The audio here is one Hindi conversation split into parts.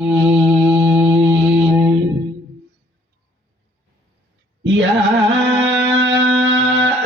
या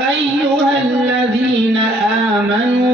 अय्युहल्लज़ीना आमनू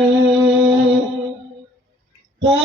क़ू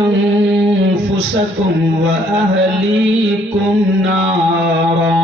अन्फुसकुम व अहलीकुम नारा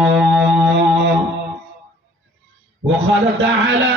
व क़ाल तआला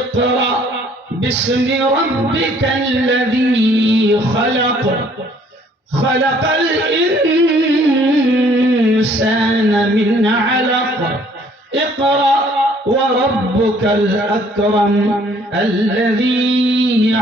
इक़रा बिस्मि रब्बिकल्लज़ी ख़लक़ ख़लक़ल इंसान मिन अलक़ इक़रा व रब्बुकल अकरम अल्लज़ी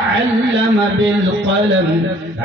अल्लम बिल क़लम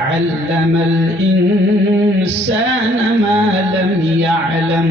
अल्लमल इंसान मा लम यअलम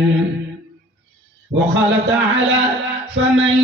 व क़ाल तआला फमन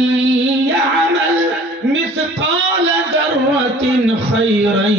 यअमल मिस्क़ाल दर्रतिन ख़ैरन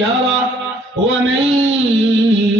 यरा वमन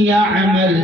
यअमल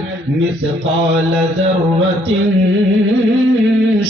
मिस्क़ाल दर्रतिन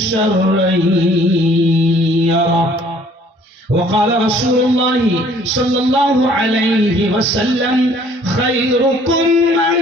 शर्रन यरा वक़ाल रसूलुल्लाहि सल्लल्लाहु अलैहि वसल्लम खैरुकुम मन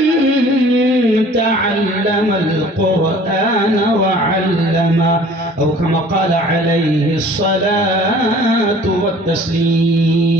तअल्लमल क़ुरआन व अल्लमा औ कमा क़ाल अलैहि अस्सलातु वत्तस्लीम।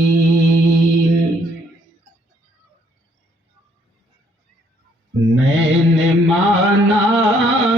मैंने माना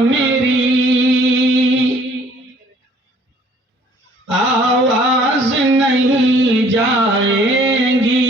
मेरी आवाज नहीं जाएगी,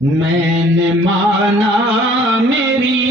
मैंने माना मेरी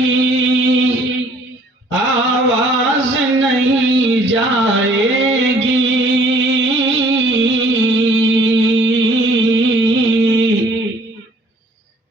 आवाज नहीं जाएगी,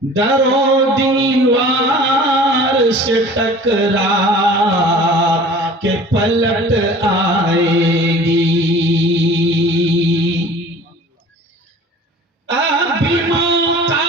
दरो दीवार से टकरा के पलट आएगी। अभी मौका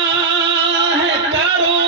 है, करो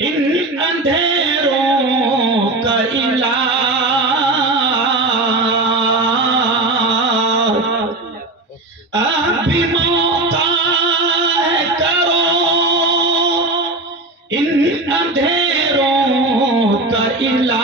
इन अंधेरों का इलाज, अभी मौका है, करो इन अंधेरों का इलाज,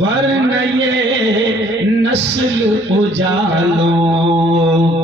वरना ये नस्ल उजालों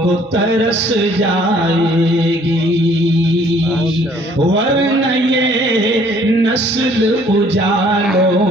को तरस जाएगी, वरना ये नस्ल उजालों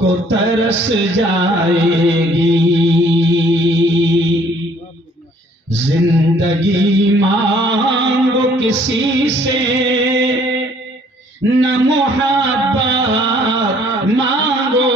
को तरस जाएगी। जिंदगी मांगो किसी से न मोहब्बत मांगो,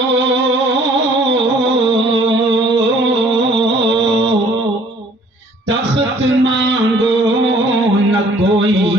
तख्त मांगो न कोई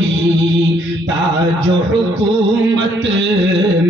ताज हुकूमत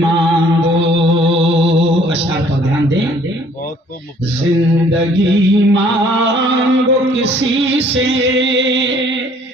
मांगो। अशआर पर ध्यान दें। जिंदगी मांगो किसी से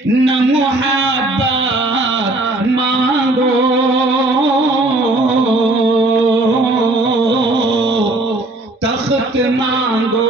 न मुहब्बत मांगो, तख्त मांगो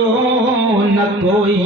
न कोई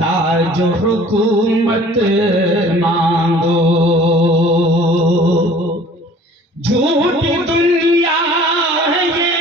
ताज हुकूमत मांगो। झूठी दुनिया है ये,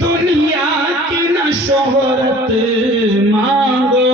दुनिया की न शोहरत मांगो,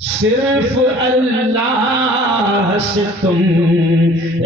सिर्फ अल्लाह से तुम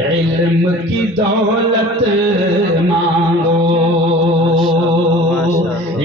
इल्म की दौलत मांगो।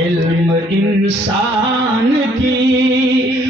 इल्म इंसान की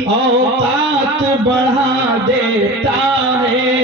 औकात बढ़ा देता है,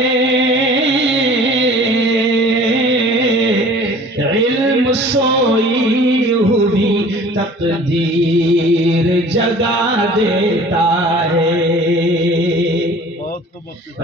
इल्म सोई हुई तकदीर जगा देता है।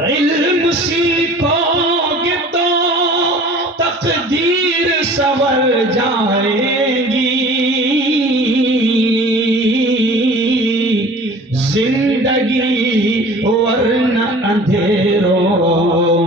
इल्म सीखोगे तो तकदीर संवर जाएगी, जिंदगी वरना अंधेरों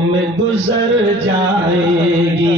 में गुजर जाएगी।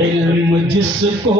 इल्म जिसको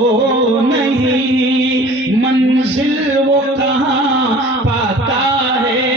नहीं मंजिल वो कहाँ पाता है।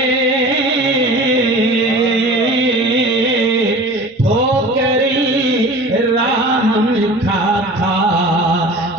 ठोकरी राह में खा खा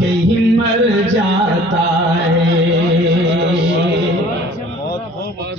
के ही मर जाता है।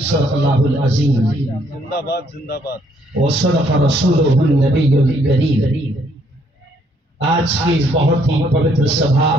सल्लल्लाहु अज़ीम जिंदाबाद जिंदाबाद। व सदक़ रसूलुहुन नबियुल करीम। आज की बहुत ही पवित्र सभा,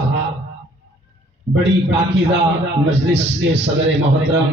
बड़ी पाकीज़ा मजलिस के सदर मोहतरम,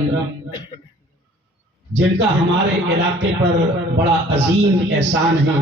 जिनका हमारे इलाके पर बड़ा अजीम एहसान है,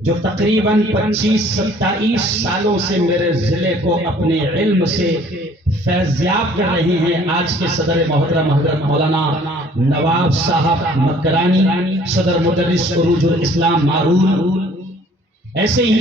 जो तकरीबन 25-27 सालों से मेरे जिले को अपने इल्म से फैज़याब कर रहे हैं। आज के सदर मोहतरम हजरत मौलाना नवाब साहब मकरानी, सदर मुदर्रिस उरूजुल इस्लाम मारूल। ऐसे ही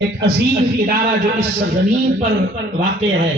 एक अजीम इदारा जो इस सरजमीन पर वाक़े है,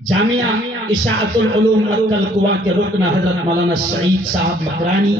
जामिया इशाअतुल उलूम अक्कल कुआं के रुकन हजरत मौलाना सईद साहब मकरानी,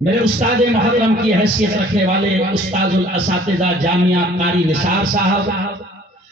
मेरे उस्ताद मुहर्रम की हैसियत रखने वाले उस्ताजुल असातिज़ा जामिया कारी निसार साहब,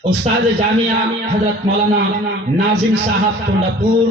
उस्ताद जामिया हजरत मौलाना नाजिम साहब टुंडापुर,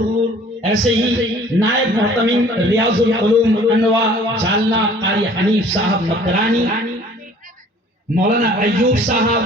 ऐसे ही नायब मोहतमिम रियाजुल उलूम अनवा जालना कारी हनीफ साहब मकरानी, मौलाना अय्यूब साहब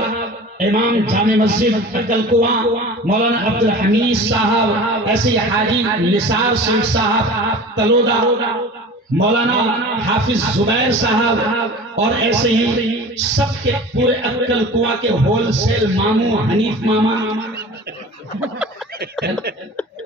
इमाम जामे मस्जिद अक्कल कुआं, मौलाना अब्दुल हमीद साहब, ऐसे ही हाजी निसार सिंह साहब तलोदा, मौलाना हाफिज जुबैर साहब, और ऐसे ही सबके पूरे अक्कल कुआं के होलसेल मामू हनीफ मामा।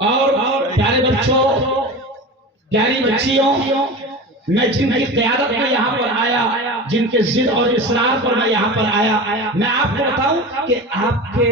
और प्यारे बच्चों, प्यारी बच्चियों, मैं जिनकी क़यादत में यहाँ पर आया, जिनके जिद और इसरार पर मैं यहाँ पर आया, मैं आपको बताऊं कि आपके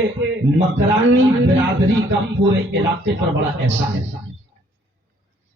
मकरानी बिरादरी का पूरे इलाके पर बड़ा एहसान है।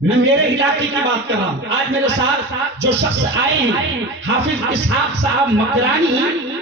मैं मेरे इलाके की बात कर रहा हूँ। आज मेरे साथ जो शख्स आए हैं हाफिज इसहाक साहब मकरानी,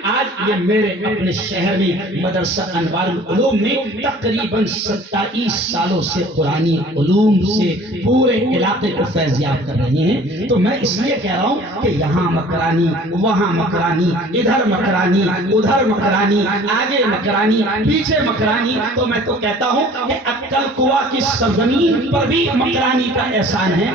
आज ये मेरे अपने शहर में मदरसा अनवारुल उलूम में तकरीबन 27 सालों से कुरानी उलूम से पूरे इलाके को फैज़याब कर रहे हैं। तो मैं इसलिए कह रहा हूँ कि यहाँ मकरानी, वहाँ मकरानी, इधर मकरानी, उधर मकरानी, आगे मकरानी, पीछे मकरानी। तो मैं तो कहता हूँ कि अक्कल कुआं की सरजमीन पर भी मकरानी का एहसान है,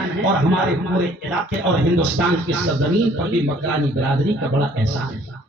और हमारे पूरे इलाके और हिंदुस्तान की सरजमीन पर भी मकरानी बिरादरी का बड़ा एहसान है।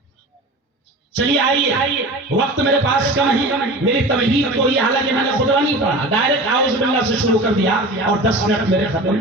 चलिए आइए, वक्त मेरे पास कम है, मेरी तमहीद को ही, हालांकि मैंने खुतबा नहीं पढ़ा, डायरेक्ट आउज़ बिल्लाह से शुरू कर दिया और 10 मिनट मेरे खत्म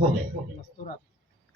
हो गए,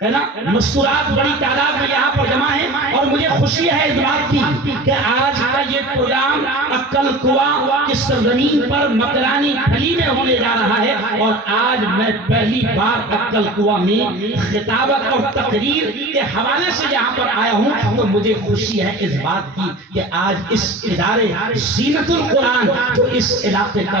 है ना। मस्तूरात बड़ी तादाद में यहाँ पर जमा है, और मुझे खुशी है इस बात की कि आज का ये प्रोग्राम अक्कल कुआं की सरजमीन पर मकरानी गली में होने जा रहा है। और आज मैं पहली बार अक्कल कुआं में खिताबत और तकरीर के हवाले से यहाँ पर आया हूँ, तो मुझे खुशी है इस बात की कि आज इस इदारे ज़ीनतुल कुरान, जो इस इलाके का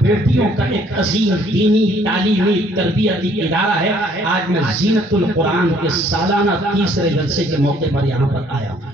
बेटियों का एक अजीम दीनी तालीमी तरबियती इदारा है, आज मैं ज़ीनतुल कुरान के सालाना 3रे जलसे के मौके पर यहाँ पर आया हूँ।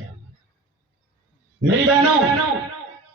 मेरी बहनों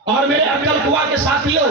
और मेरे अक्कल कुआं के साथियों,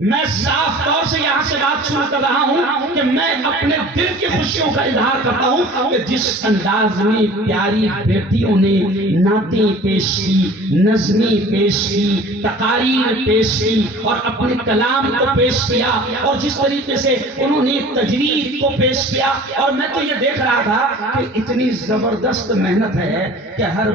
मैं साफ तौर से यहाँ से बात शुरू कर रहा हूँ कि मैं अपने दिल की खुशियों का इजहार करता हूँ कि जिस अंदाज में प्यारी बेटियों ने नातें पेश की, नज़में पेश की, तकारीर पेश की, और अपने कलाम को पेश किया, और जिस तरीके से उन्होंने तजवीज़ को पेश किया, और मैं तो ये देख रहा था कि इतनी जबरदस्त मेहनत है कि हर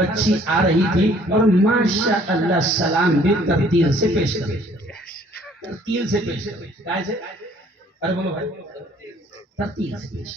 बच्ची आ रही थी और माशा अल्लाह सलाम भी तरतीब से पेश कर रही, तरतीब से पेश, कैसे? अरे बोलो भाई, तरतीब से पेश।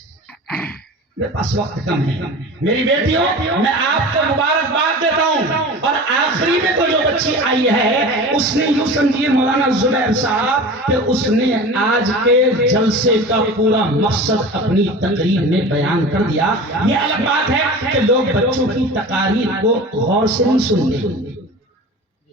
मेरे पास वक्त कम है। मेरी बेटियों, मैं आपको मुबारकबाद देता हूँ। और आखिरी में तो जो बच्ची आई है, उसने यूं समझिए मौलाना जुबैर साहब कि उसने आज के जलसे का पूरा मकसद अपनी तकरीर में बयान कर दिया। ये अलग बात है कि लोग बच्चों की तकारीर को गौर से नहीं सुनते,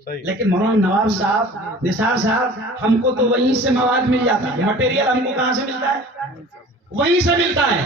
लेकिन मौलाना नवाब साहब, निसार साहब, हमको तो वहीं से मवाद मिल जाता है। मटेरियल हमको कहाँ से मिलता है? वहीं से मिलता है।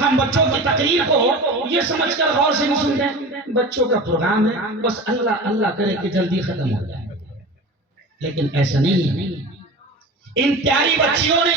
हम बच्चों की तकरीर को ये समझकर गौर से नहीं सुनते, बच्चों का प्रोग्राम है, बस अल्लाह अल्लाह करे कि जल्दी खत्म हो जाए। लेकिन ऐसा नहीं है। इन प्यारी बच्चियों ने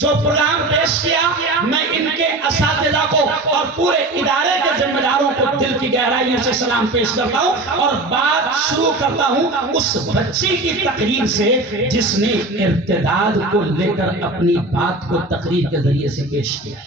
जो प्रोग्राम पेश किया, मैं इनके असातिज़ा को और पूरे इदारे के जिम्मेदारों को दिल की गहराइयों से सलाम पेश करता हूं और बात शुरू करता हूं उस बच्ची की तकरीर से जिसने इर्तिदाद को लेकर अपनी बात को तकरीर के जरिए से पेश किया।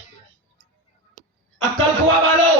अक्कल कुआ वालों,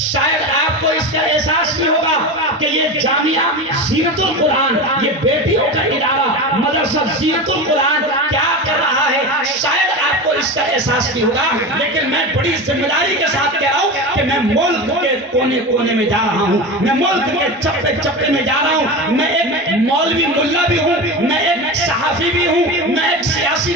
शायद आपको इसका एहसास नहीं होगा कि ये जामिया जीनतुल कुरान, ये बेटियों का इदारा मदरसा जीनतुल कुरान क्या कर रहा है, शायद आपको इसका एहसास नहीं होगा। लेकिन मैं बड़ी जिम्मेदारी के साथ कह रहा हूं कि मैं मुल्क के कोने कोने में जा रहा हूं, मैं मुल्क के चप्पे चप्पे में जा रहा हूं। मैं एक मौलवी मुल्ला भी हूं, मैं एक सहाफी भी हूं, मैं एक सियासी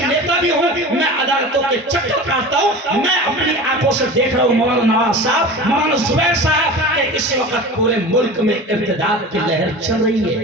नेता भी हूं, मैं अदालतों के चक्कर काटता हूं। मैं अपनी आंखों से देख रहा हूं मौलाना नवाज साहब, मौलाना जुबैर साहब के इस वक्त पूरे मुल्क में इर्तिदाद की लहर चल रही है।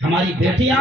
हमारी बेटियां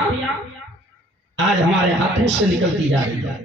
आज हमारे हाथों से निकलती जा रही है।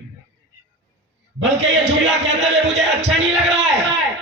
बल्कि ये जुमला कहते हुए मुझे अच्छा नहीं लग रहा है,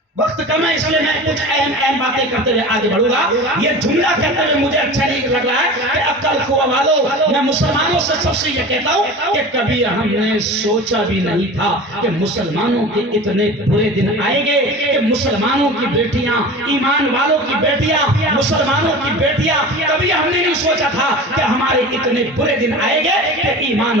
वक्त कम है इसलिए मैं कुछ अहम बातें करते हुए आगे बढ़ूंगा। ये जुमला कहते हुए मुझे अच्छा नहीं लग रहा है कि अक्ल कुआ वालों, मैं मुसलमानों से सबसे ये कहता हूँ कि कभी हमने सोचा भी नहीं था कि मुसलमानों के इतने बुरे दिन आएंगे कि मुसलमानों की बेटियां, ईमान वालों की बेटियां, मुसलमानों की बेटियां, कभी हमने नहीं सोचा था कि हमारे इतने बुरे दिन आएंगे कि ईमान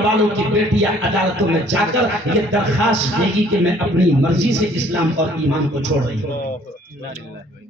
वालों की बेटियां अदालतों में जाकर ये दरखास्त देगी कि मैं अपनी मर्जी से इस्लाम और ईमान को छोड़ रही हूं।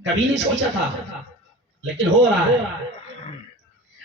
कभी नहीं सोचा था, लेकिन हो रहा है।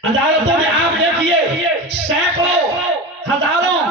अदालतों में आप देखिए सैकड़ों हजारों,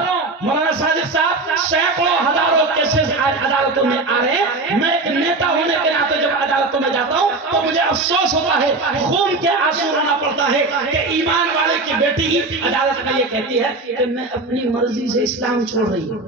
मौलाना साजिद साहब, सैकड़ों हजारों केसेस आज अदालतों में आ रहे हैं। मैं एक नेता होने के नाते जब अदालतों में जाता हूं तो मुझे अफसोस होता है, खून के आंसू रोना पड़ता है कि ईमान वाले की बेटी अदालत में ये कहती है कि मैं अपनी मर्जी से इस्लाम छोड़ रही हूं,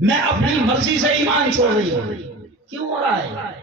मैं अपनी मर्जी से ईमान छोड़ रही हूं। क्यों हो रहा है?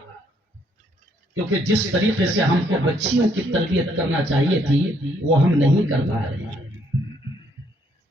क्योंकि जिस तरीके से हमको बच्चियों की तरबियत करना चाहिए थी वो हम नहीं कर पा रहे हैं।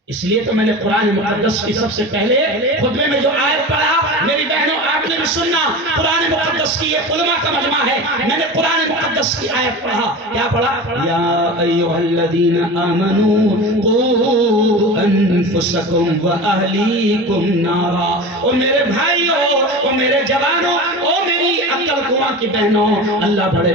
इसलिए तो मैंने कुरान मुकद्दस की सबसे पहले खुतबे में जो आयत पढ़ा, मेरी बहनों आपने भी सुनना, कुरान मुकद्दस की ये उलमा का मजमा है। मैंने कुरान मुकद्दस की आयत पढ़ा, क्या पढ़ा? या अय्युहल्लज़ीना आमनू क़ू अनफुसकुम व अहलीकुम नारा। ओ मेरे भाइयों, ओ मेरे जवानों, ओ मेरी अक्ल कुआं की बहनों, अल्लाह बड़े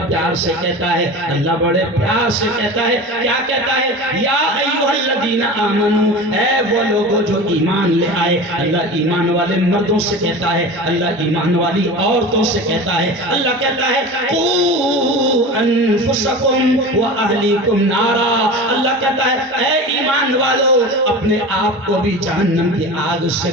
प्यार से कहता है, अल्लाह बड़े प्यार से कहता है, क्या कहता है? या अय्युहल्लज़ीना आमनू, ऐ वो लोगों जो ईमान ले आए। अल्लाह ईमान वाले मर्दों से कहता है, अल्लाह ईमान वाली औरतों से कहता है। अल्लाह कहता है क़ू अनफुसकुम व अहलीकुम नारा। अल्लाह कहता है ऐ ईमान वालों, अपने आप को भी जहन्नम की आग से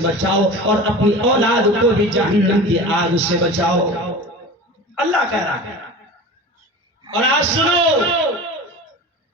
बचाओ और अपनी औलाद को भी जहन्नम की आग से बचाओ। अल्लाह कह रहा है। और आज सुनो,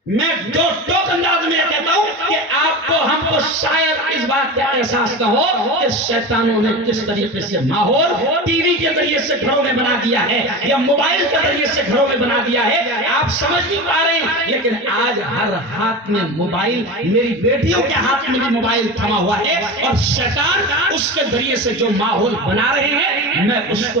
मैं दो टोक अंदाज में कहता हूं कि आपको हमको शायद इस बात का एहसास का हो कि शैतानों ने किस तरीके से माहौल टीवी के जरिए से घरों में बना दिया है या मोबाइल के जरिए से घरों में बना दिया है। आप समझ नहीं पा रहे हैं, लेकिन आज हर हाथ में मोबाइल, मेरी बेटियों के हाथ में भी मोबाइल थमा हुआ है और शैतान उसके जरिए से जो माहौल बना रहे हैं मैं उसको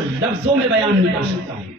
लफ्जों में बयान नहीं कर सकता हूं।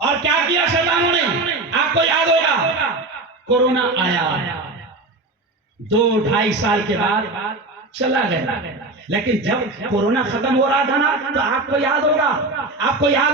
और क्या किया शैतानों ने? आपको याद होगा कोरोना आया, 2-2.5 साल के बाद चला गया, लेकिन जब कोरोना खत्म हो रहा था ना, तो आपको याद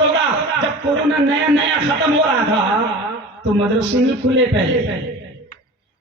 होगा जब कोरोना नया खत्म हो रहा था तो मदरसे नहीं खुले, पहले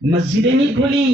मस्जिदें नहीं खुली,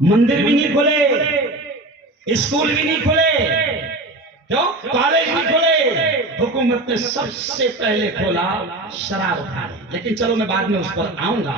मंदिर भी नहीं खुले, स्कूल भी नहीं खुले, क्यों? कॉलेज भी खुले। हुकूमत ने सबसे पहले खोला शराब खाने। लेकिन चलो मैं बाद में उस पर आऊंगा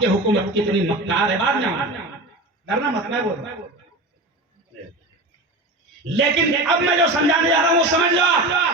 कि हुकूमत कितनी मक्कार है, बाद में आऊंगा, डरना मत, मैं बोल रहा हूं। लेकिन अब मैं जो समझाने जा रहा हूं वो समझ लो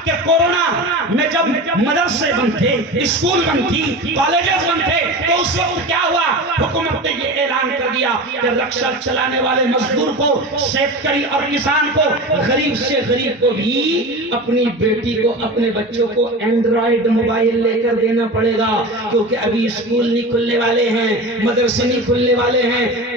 कि कोरोना में जब मदरसे बंद थे, स्कूल बंद थी, कॉलेजेस बंद थे, तो उस वक्त क्या हुआ? हुकूमत ने ये ऐलान कर दिया कि रिक्शा चलाने वाले मजदूर को, शेतकरी और किसान को, गरीब से गरीब को भी अपनी बेटी को, अपने बच्चों को एंड्रॉइड मोबाइल लेकर देना पड़ेगा, क्योंकि अभी स्कूल नहीं खुलने वाले हैं, मदरसे नहीं खुलने वाले हैं,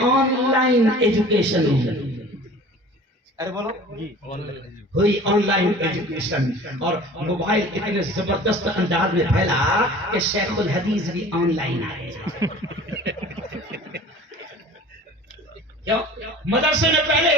ऑनलाइन एजुकेशन अरे बोलो हुई, ऑनलाइन एजुकेशन। और मोबाइल इतने जबरदस्त अंदाज में फैला कि शेखुल हदीस भी ऑनलाइन आए। क्यों? मदरसे में पहले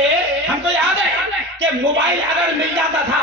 हमको याद है कि मोबाइल अगर मिल जाता था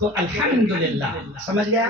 तो अल्हम्दुलिल्लाह, समझ गया,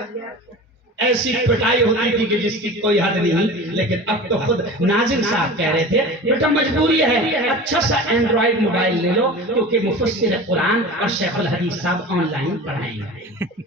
ऐसी पिटाई होती थी कि जिसकी कोई हद नहीं। लेकिन अब तो खुद नाजिम साहब कह रहे थे बेटा मजबूरी है, अच्छा सा एंड्रॉइड मोबाइल ले लो, क्योंकि मुफस्सिर कुरान और शेख अल हदीस साहब ऑनलाइन पढ़ाएंगे।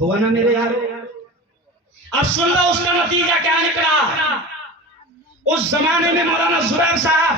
हुआ ना मेरे यार? अब सुन लो उसका नतीजा क्या निकला। उस जमाने में मौलाना जुबैर साहब,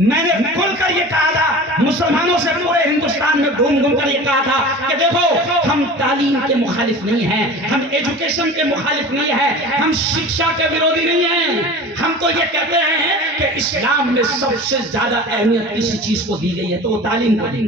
मैंने खुलकर ये कहा था मुसलमानों से पूरे हिंदुस्तान में घूम घूम कर ये कहा था कि देखो हम तालीम के मुखालिफ नहीं हैं, हम एजुकेशन के मुखालिफ नहीं है, हम शिक्षा के विरोधी नहीं हैं। हम तो ये कहते हैं कि इस्लाम में सबसे ज्यादा अहमियत किसी चीज को दी गई है तो वो तालीम को दी।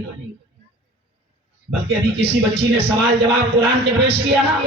बल्कि अभी किसी बच्ची ने सवाल जवाब कुरान के पेश किया ना,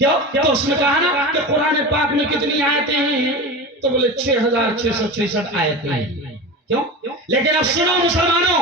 क्यों? तो उसने कहा ना कि कुरान पाक में कितनी आयतें हैं, तो बोले 6666 आयतें हैं। क्यों? लेकिन अब सुनो मुसलमानों,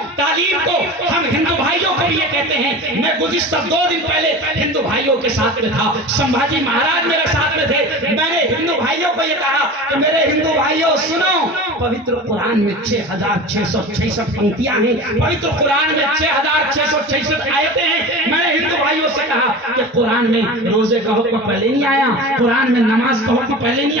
तालीम को हम हिंदू भाइयों को भी ये कहते हैं। मैं गुज़िश्ता 2 दिन पहले हिंदू भाइयों के साथ में था, संभाजी महाराज मेरे साथ में थे। मैंने हिंदू भाइयों को ये कहा कि मेरे हिंदू भाइयों सुनो, पवित्र कुरान में 6666 पंक्तियां हैं, पवित्र कुरान में 6666 आयतें हैं। मैंने हिंदू भाइयों से कहा कि कुरान में रोजे का हुक्म पहले नहीं आया, कुरान में नमाज का हुक्म पहले नहीं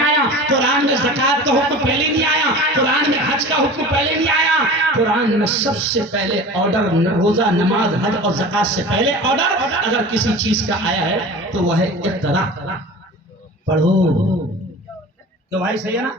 आया, कुरान में ज़कात का हुक्म पहले नहीं आया, कुरान में हज का हुक्म पहले नहीं आया। कुरान में सबसे पहले ऑर्डर रोजा, नमाज, हज और ज़कात से पहले ऑर्डर अगर किसी चीज का आया है तो वह है इक़रा, पढ़ो। तो भाई सही है ना?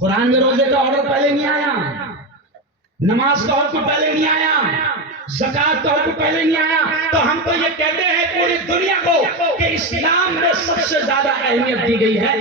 कुरान में रोजे का ऑर्डर पहले नहीं आया, नमाज का हुक्म पहले नहीं आया, ज़कात का हुक्म पहले नहीं आया। तो हम तो ये कहते हैं पूरी दुनिया को कि इस्लाम में सबसे ज्यादा अहमियत दी गई है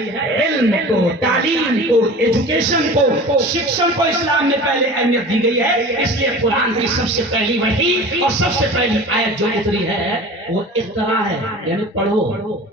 इल्म को, तालीम को, एजुकेशन को, शिक्षण को इस्लाम में पहले अहमियत दी गई है। इसलिए कुरान की सबसे पहली वही और सबसे पहली आयत जो उतरी है वो इक़रा है, यानी पढ़ो।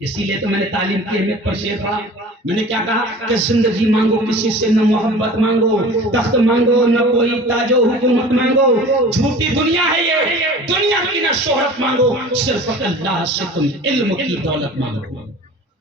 इसीलिए तो मैंने तालीम की अहमियत पर शेर पढ़ा। मैंने क्या कहा कि जिंदगी मांगो किसी से, न मोहब्बत मांगो, तख्त मांगो, न कोई ताजो हुकूमत मांगो। झूठी दुनिया है ये, दुनिया की न शोहरत मांगो, सिर्फ अल्लाह से तुम इल्म की दौलत मांगो।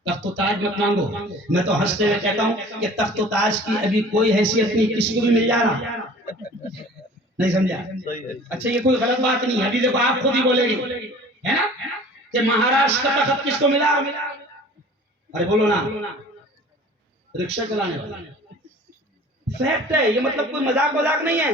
तख्त ताज मत मांगो। मैं तो हंसते हुए कहता हूँ कि तख्त ताज की अभी कोई हैसियत नहीं, किसको भी मिल जा रहा। नहीं समझा? अच्छा ये कोई गलत बात नहीं है। अभी देखो आप खुद ही बोलेंगे है ना कि महाराष्ट्र का तख्त किसको मिला? अरे बोलो ना, रिक्शा चलाने वाला। फैक्ट है ये, मतलब कोई मजाक मजाक नहीं है।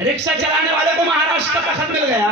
रिक्शा चलाने वाले को महाराष्ट्र का तख्त मिल गया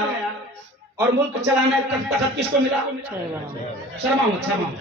और मुल्क चलाने का तख्त किसको मिला? शर्मा मत, शर्मा मत।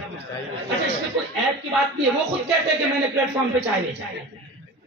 अच्छा इसमें कोई ऐप की बात नहीं है, वो खुद कहते हैं कि मैंने प्लेटफॉर्म पे चाय बेचा है,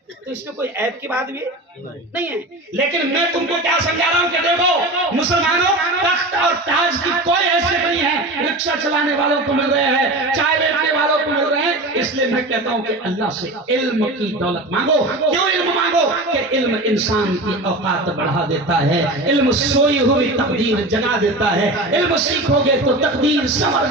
तो इसमें कोई ऐप की बात भी नहीं है। लेकिन मैं तुमको क्या समझा रहा हूँ कि देखो मुसलमानों, तख्त और ताज की कोई हैसियत नहीं है। रिक्शा चलाने वालों को मिल रहे हैं, चाय बेचने वालों को मिल रहे हैं। इसलिए मैं कहता हूँ कि अल्लाह से इल्म की दौलत मांगो। क्यों इल्म मांगो? कि इल्म इंसान की औकात बढ़ा देता है, इल्म सोई हुई तकदीर जगा देता है। इल्म सीखोगे तो तकदीर संवर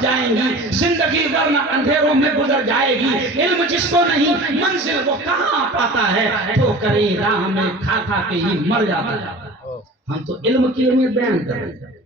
जाएंगी, जिंदगी वरना अंधेरों में गुजर जाएगी। इल्म जिसको नहीं मंजिल वो कहाँ पाता है, ठोकरे राह में खा खा के ही मर जाता है। हम तो इल्म की अहमियत बयान कर रहे हैं।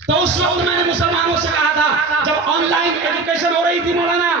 तो उस वक्त मैंने मुसलमानों से कहा था, जब ऑनलाइन एजुकेशन हो रही थी मौलाना,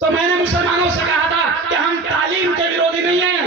तो मैंने मुसलमानों से कहा था कि हम तालीम के विरोधी नहीं हैं,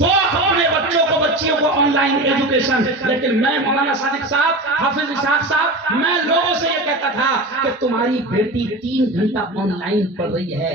दो अपने बच्चों को, बच्चियों को ऑनलाइन एजुकेशन। लेकिन मैं मौलाना सादिक साहब, हाफिज इसाक साहब, मैं लोगों से ये कहता था कि तुम्हारी बेटी 3 घंटा ऑनलाइन पढ़ रही है,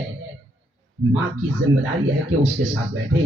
माँ की जिम्मेदारी है कि उसके साथ बैठे,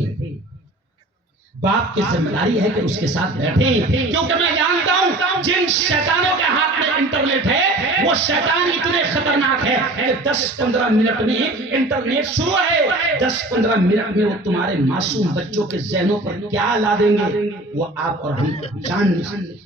बाप की जिम्मेदारी है कि उसके साथ बैठे। क्योंकि मैं जानता हूं जिन शैतानों के हाथ में इंटरनेट है वो शैतान इतने खतरनाक है कि 10-15 मिनट में इंटरनेट शुरू है, 10-15 मिनट में वो तुम्हारे मासूम बच्चों के जहनों पर क्या ला देंगे वो आप और हम जान नहीं सकते।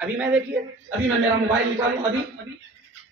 अभी मैं देखिए, अभी मैं मेरा मोबाइल निकालूं, अभी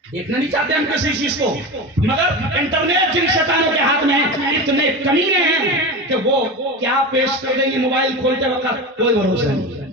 देखना नहीं चाहते हम किसी चीज को, मगर इंटरनेट जिन शैतानों के हाथ में है इतने कमीने हैं कि वो क्या पेश कर देंगे मोबाइल खोलते वक्त कोई भरोसा नहीं,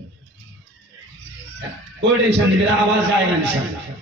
कोई टेंशन नहीं, मेरा आवाज जाएगा इंशाल्लाह।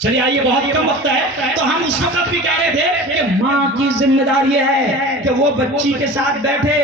चलिए आइए, बहुत कम वक्त है, तो हम उस वक्त भी कह रहे थे कि माँ की जिम्मेदारी है कि वो बच्ची के साथ बैठे,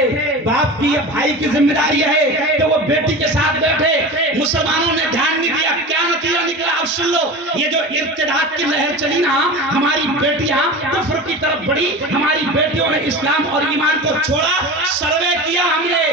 बाप की या भाई की जिम्मेदारी है कि वो बेटी के साथ बैठे। मुसलमानों ने ध्यान नहीं दिया, क्या नतीजा निकला? अब सुन लो, ये जो इर्तिदाद की लहर चली ना, हमारी बेटियां कुफ्र की तरफ बढ़ी, हमारी बेटियों ने इस्लाम और ईमान को छोड़ा। सर्वे किया हमने,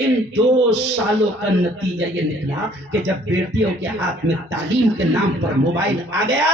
इन 2 सालों का नतीजा ये निकला कि जब बेटियों के हाथ में तालीम के नाम पर मोबाइल आ गया,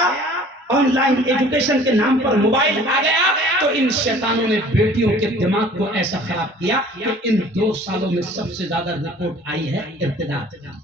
ऑनलाइन एजुकेशन के नाम पर मोबाइल आ गया, तो इन शैतानों ने बेटियों के दिमाग को ऐसा खराब किया कि इन 2 सालों में सबसे ज्यादा रिपोर्ट आई है इर्तिदाद का।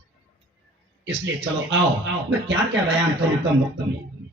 इसलिए चलो आओ, मैं क्या क्या बयान करूं कम वक्त में,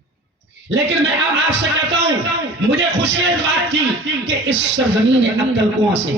लेकिन मैं अब आपसे कहता हूं, मुझे खुशी है इस बात की कि इस सरजमीन अक्कल कुआं से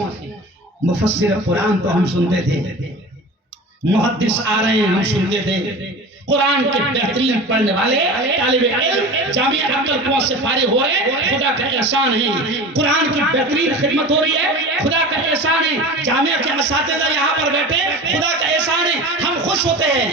मुफस्सिर कुरान तो हम सुनते थे, मुहद्दिस आ रहे हैं हम सुनते थे, कुरान के बेहतरीन पढ़ने वाले तालिब इल्म जामिया अक्कल कुआं से फारिग हो रहे, खुदा का एहसान है। कुरान की बेहतरीन खिदमत हो रही है, खुदा का एहसान है। जामिया के असातिज़ा यहाँ पर बैठे, खुदा का एहसान है, हम खुश होते हैं।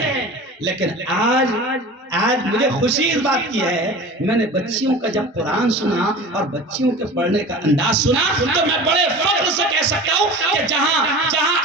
लेकिन आज मुझे खुशी इस बात की है, मैंने बच्चियों का जब कुरान सुना और बच्चियों के पढ़ने का अंदाज सुना, तो मैं बड़े फख्र से कह सकता हूँ कि जहाँ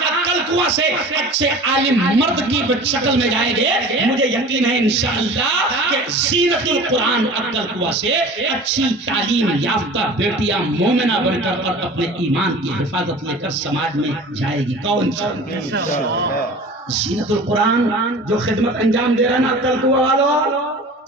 अक्कल कुआं से अच्छे आलिम मर्द की शक्ल में जाएंगे, मुझे यकीन है इंशाअल्लाह कि ज़ीनतुल कुरान अक्कल कुआं से अच्छी तालीम याफ्ता बेटियां मोमिना बनकर और अपने ईमान की हिफाजत लेकर समाज में जाएगी। कौन चाहेगा? ज़ीनतुल कुरान जो खिदमत अंजाम दे रहा है ना अक्कल कुआं वालों,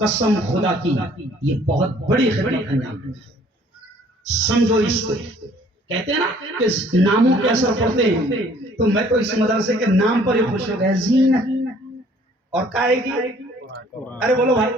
कसम खुदा की ये बहुत बड़ी खिदमत अंजाम दे। समझो इसको, कहते हैं ना कि नामों के असर पड़ते हैं, तो मैं तो इस मदरसे के नाम पर ही खुश हो गया, ज़ीनत और काएगी, अरे बोलो भाई,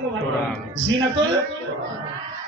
ज़ीनतुल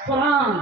कुरान,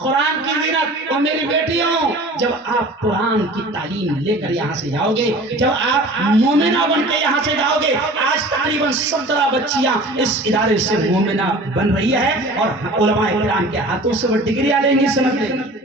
कुरान की ज़ीनत। और मेरी बेटियों, जब आप कुरान की तालीम लेकर यहाँ से जाओगे, जब आप मोमिना बन के यहाँ से जाओगे, आज तकरीबन 17 बच्चियां इस इदारे से मोमिना बन रही है और उलमा इकराम के हाथों से वो डिग्रियां लेंगी, समझ लेंगी।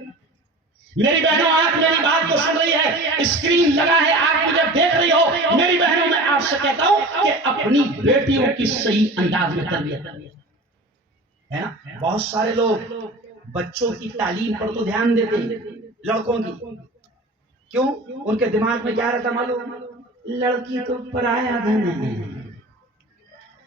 मेरी बहनों, आप मेरी बात को सुन रही है, स्क्रीन लगा है, आप मुझे देख रही हो। मेरी बहनों, मैं आपसे कहता हूँ कि अपनी बेटियों की सही अंदाज में तरबियत है ना। बहुत सारे लोग बच्चों की तालीम पर तो ध्यान देते हैं, लड़कों की क्यों? उनके दिमाग में क्या रहता मालूम? लड़की तो पराया धन है।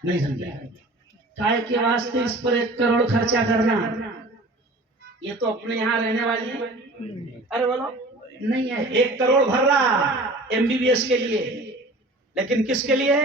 नहीं समझा? काय के वास्ते इस पर 1 करोड़ खर्चा करना, ये तो अपने यहाँ रहने वाली है, अरे बोलो नहीं है। 1 करोड़ भर रहा MBBS के लिए, लेकिन किसके लिए?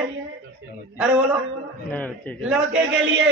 अरे बोलो लड़के के लिए।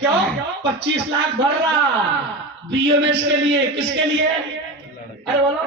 क्यों? 25 लाख भर रहा BMS के लिए, किसके लिए? अरे बोलो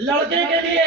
लड़के के लिए।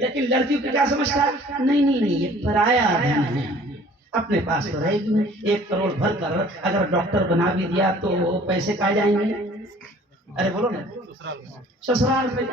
लेकिन लड़कियों को क्या समझता है? नहीं, ये पराया धन है, अपने पास तो रहेगी। 1 करोड़ भर कर अगर डॉक्टर बना भी दिया तो वो पैसे कहाँ जाएंगे? अरे बोलो ना, ससुराल में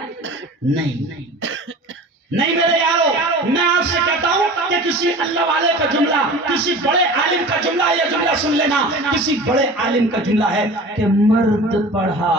नहीं मेरे यारो, मैं आपसे कहता हूँ कि किसी अल्लाह वाले का जुमला, किसी बड़े आलिम का जुमला, यह जुमला सुन लेना, किसी बड़े आलिम का जुमला है कि मर्द पढ़ा,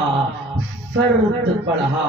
फर्द पढ़ा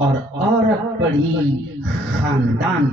और औरत पढ़ी खानदान।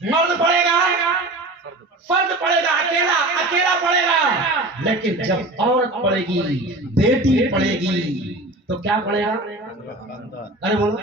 मर्द पढ़ेगा, फर्द पढ़ेगा, अकेला पढ़ेगा, लेकिन जब औरत पढ़ेगी, बेटी पढ़ेगी, तो क्या पढ़ेगा? अरे बोलो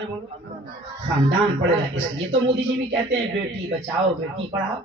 खानदान पढ़ेगा। इसलिए तो मोदी जी भी कहते हैं बेटी बचाओ बेटी पढ़ाओ।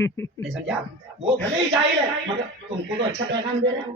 नहीं समझा? वो भले ही जाहिल है मगर तुमको तो अच्छा पैगाम दे रहे हैं।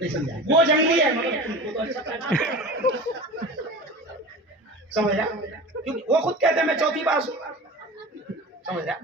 नहीं समझा? वो जंगली है मगर तुमको तो अच्छा पैगाम, समझा? क्योंकि वो खुद कहते हैं मैं चौथी पास हूँ, समझा?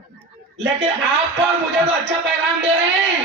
लेकिन आपको और मुझे तो अच्छा पैगाम दे रहे हैं।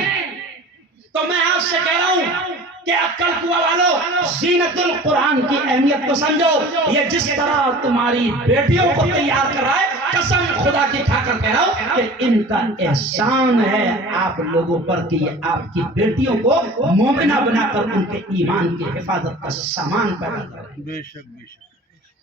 तो मैं आपसे कह रहा हूं कि अक्कल कुआं वालों, ज़ीनतुल कुरान की अहमियत को समझो। ये जिस तरह तुम्हारी बेटियों को तैयार कर रहा है, कसम खुदा की खाकर कह रहा हूं कि इनका एहसान है आप लोगों पर कि ये आपकी बेटियों को मोमिना बनाकर उनके ईमान की हिफाजत का सामान पैदा करें। बेशक।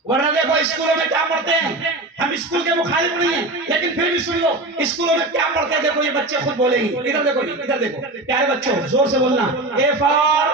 वरना देखो स्कूलों में क्या पढ़ते हैं, हम स्कूल के मुखालिफ नहीं है, लेकिन फिर भी सुन लो स्कूलों में क्या पढ़ते हैं। देखो ये बच्चे खुद बोलेंगे, इधर देखो प्यारे बच्चों, जोर से बोलना। ए फॉर,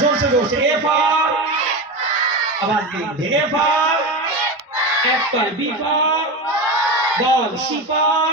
जोर से ए फॉर, आवाज दी। A for apple, B for ball, C for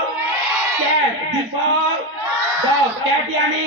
cat, D for dog. Cat यानी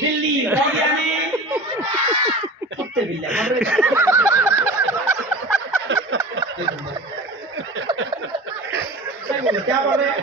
बिल्ली, डॉग यानी कुत्ते बिल्ली। क्या पढ़ रहे हैं?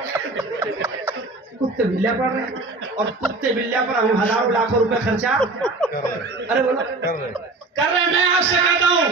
कुत्ते बिल्लियाँ पढ़ रहे हैं और कुत्ते बिल्लियाँ पर हम हजारों लाखों रुपए खर्चा अरे बोलो कर रहे हैं। मैं आपसे कहता हूँ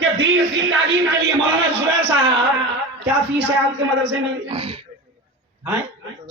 कि दीन की तालीम के लिए मौलाना जुबैर साहब क्या फीस है आपके मदरसे में?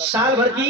साल भर की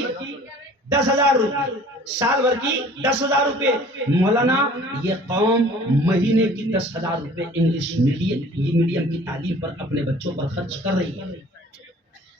10,000 रुपये, साल भर की 10,000 रुपये। मौलाना ये कौम महीने की 10,000 रुपये इंग्लिश मीडियम की तालीम पर अपने बच्चों पर खर्च कर रही है।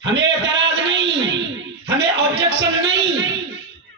हमें एतराज नहीं, हमें ऑब्जेक्शन नहीं।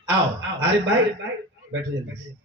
आओ अरे भाई बैठो जल्दी।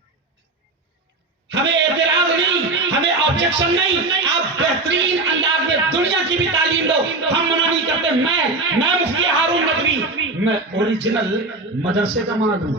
हमें एतराज नहीं, हमें ऑब्जेक्शन नहीं। आप बेहतरीन अंदाज में दुनिया की भी तालीम दो, हम मना नहीं करते। मैं मुफ्ती हारून नदवी, मैं ओरिजिनल मदरसे का माल हूँ,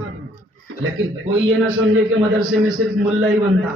लेकिन कोई ये ना समझे कि मदरसे में सिर्फ मुल्ला ही बनता।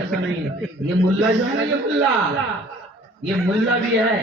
ऐसा नहीं है। ये मुल्ला जो है ना, ये मुल्ला भी है,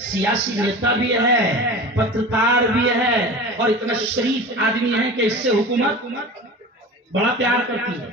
सियासी नेता भी है, पत्रकार भी है, और इतना शरीफ आदमी है कि इससे हुकूमत बड़ा प्यार करती है।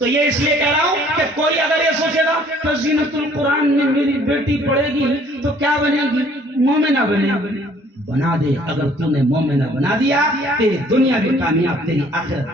तो ये इसलिए कह रहा हूं कि कोई अगर ये सोचेगा तो ज़ीनतुल कुरान में मेरी बेटी पढ़ेगी तो क्या बनेगी? मोमिना बनेगी। बना दे। अगर तूने मोमिना बना दिया तेरी दुनिया भी कामयाब, तेरी आखिरत।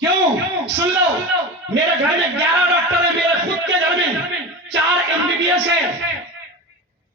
क्यों? सुन लो, मेरे घर में 11 डॉक्टर है, मेरे खुद के घर में 4 MBBS है,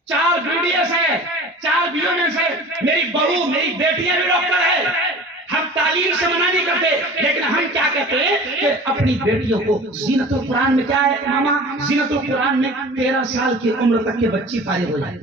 4 BDS है, 4 BMS है। मेरी बहू, मेरी बेटियां भी डॉक्टर है। हम तालीम से मना नहीं करते, लेकिन हम क्या कहते हैं कि अपनी बेटियों को ज़ीनतुल कुरान में क्या है मामा? ज़ीनतुल कुरान में 13 साल की उम्र तक के बच्ची फारिग हो जाए,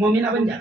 मोमिना बन जाए।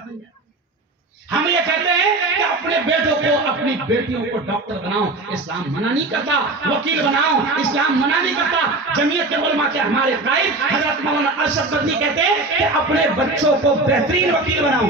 हम ये कहते हैं कि अपने बेटों को, अपनी बेटियों को डॉक्टर बनाओ। इस्लाम मना नहीं करता। वकील बनाओ, इस्लाम मना नहीं करता। जमीयत उलमा के हमारे कायद हजरत मौलाना अरशद बदनी कहते हैं कि अपने बच्चों को बेहतरीन वकील बनाओ।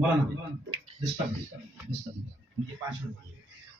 मौलाना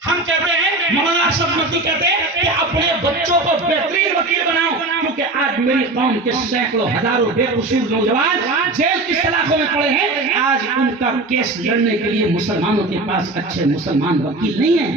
हम कहते हैं, मौलाना अरशद बदनी कहते हैं कि अपने बच्चों को बेहतरीन वकील बनाओ, क्योंकि आज मेरी कौम के सैकड़ों हजारों बेकसूर नौजवान जेल की सलाखों में पड़े हैं। आज उनका केस लड़ने के लिए मुसलमानों के पास अच्छे मुसलमान वकील नहीं है।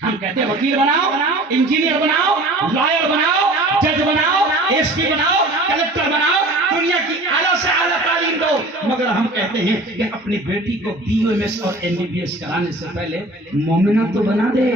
हम कहते हैं वकील बनाओ, इंजीनियर बनाओ, लॉयर बनाओ, जज बनाओ, SP बनाओ, कलेक्टर बनाओ, दुनिया की आला से आला तालीम दो। मगर हम कहते हैं कि अपनी बेटी को BUMS और MBBS कराने से पहले मोमिना तो बना दे।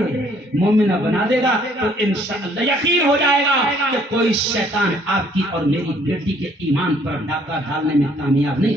मोमिना बना देगा तो इंशाअल्लाह यकीन हो जाएगा कि कोई शैतान आपकी और मेरी बेटी के ईमान पर डाका डालने में कामयाब नहीं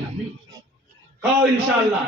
हो, इंशाअल्लाह।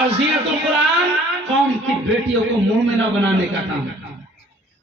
और ज़ीनतुल कुरान कौम की बेटियों को मोमिना बनाने का काम है।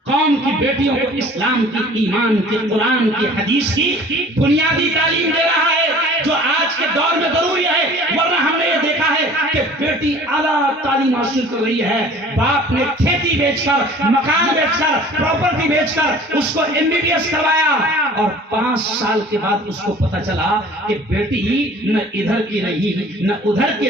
कौम की बेटियों को इस्लाम की, ईमान की, कुरान की, हदीस की बुनियादी तालीम दे रहा है, जो आज के दौर में जरूरी है। वरना हमने ये देखा है कि बेटी आला तालीम हासिल कर रही है, बाप ने खेती बेचकर, मकान बेचकर, प्रॉपर्टी बेचकर उसको MBBS करवाया, और 5 साल के बाद उसको पता चला कि बेटी न इधर की रही न उधर की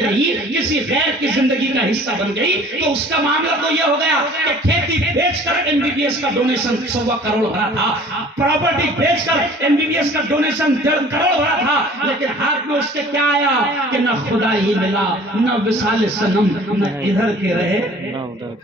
रही, किसी गैर की जिंदगी का हिस्सा बन गई। तो उसका मामला तो ये हो गया कि खेती बेचकर MBBS का डोनेशन 1.25 करोड़ भरा था, प्रॉपर्टी बेचकर MBBS का डोनेशन 1.5 करोड़ भरा था, लेकिन हाथ में उसके क्या आया कि न खुदा ही मिला, न विसाल सनम, न इधर के रहे,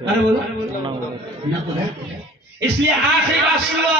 अरे बोलो न उधर। इसलिए आखिरी बात सुनो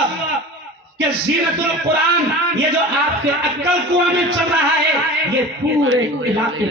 कि ज़ीनतुल कुरान ये जो आपके अक्कल कुआं में चल रहा है, ये पूरे इलाके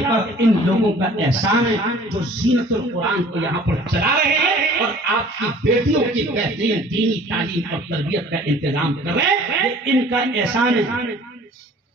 पर इन लोगों का एहसान है जो ज़ीनतुल कुरान को यहाँ पर चला रहे हैं और आपकी बेटियों की बेहतरीन दीनी तालीम और तरबियत का इंतजाम कर रहे हैं। ये इनका एहसान है,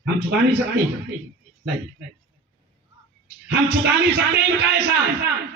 हम चुका नहीं सकते, नहीं हम चुका नहीं सकते इनका एहसान।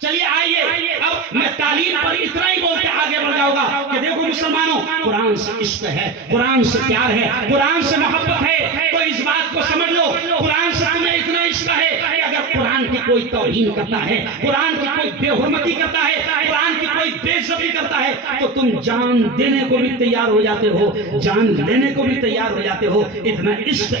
चलिए आइए, अब मैं तालीम पर इतना ही बोलते आगे बढ़ जाऊंगा कि देखो मुसलमानों, कुरान से इश्क है, कुरान से प्यार है, कुरान से मोहब्बत है। तो इस बात को समझ लो, कुरान से तुम्हें इतना इश्क है कि अगर कुरान की कोई तौहीन करता है, कुरान की कोई बेहुरमती करता है, कुरान की कोई बेइज्जती करता है, तो तुम जान देने को भी तैयार हो जाते हो, जान लेने को भी तैयार हो जाते हो। इतना इश्क,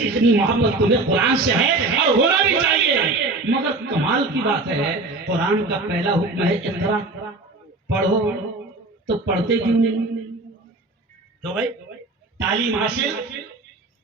इतनी मोहब्बत तुम्हें कुरान से है और होना भी चाहिए। मगर कमाल की बात है, कुरान का पहला हुक्म है इक़रा, पढ़ो, तो पढ़ते क्यों नहीं? तो भाई तालीम हासिल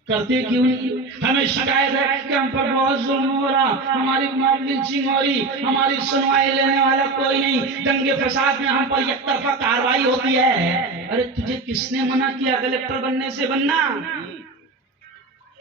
करते क्यों नहीं? हमें शिकायत है कि हम पर बहुत जुल्म हो रहा, हमारी लिंचिंग हो रही, हमारी सुनवाई लेने वाला कोई नहीं, दंगे फसाद में हम पर एक तरफा कार्रवाई होती है। अरे तुझे किसने मना किया कलेक्टर बनने से? बनना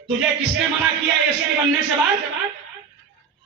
तुझे किसने मना किया एसपी बनने से बन?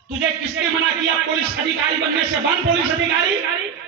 तुझे किसने मना किया पुलिस अधिकारी बनने से बन पुलिस अधिकारी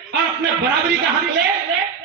और अपने बराबरी का हक ले?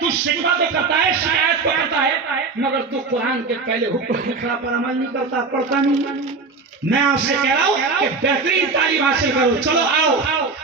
तू शिकवा तो करता है, शिकायत तो करता है, मगर तू कुरान के पहले हुक्म पर अमल नहीं करता, पढ़ता नहीं। मैं आपसे कह रहा हूँ कि बेहतरीन तालीम हासिल करो। चलो आओ,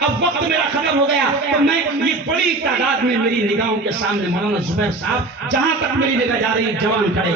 अब वक्त मेरा खत्म हो गया, तो मैं ये बड़ी तादाद में मेरी निगाहों के सामने मौलाना जुबैर साहब, जहां तक मेरी निगाह जा रही है, जवान खड़े।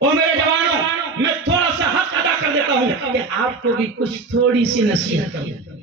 और मेरे जवानों, मैं थोड़ा सा हक अदा कर देता हूं कि आपको भी कुछ थोड़ी सी नसीहत करूं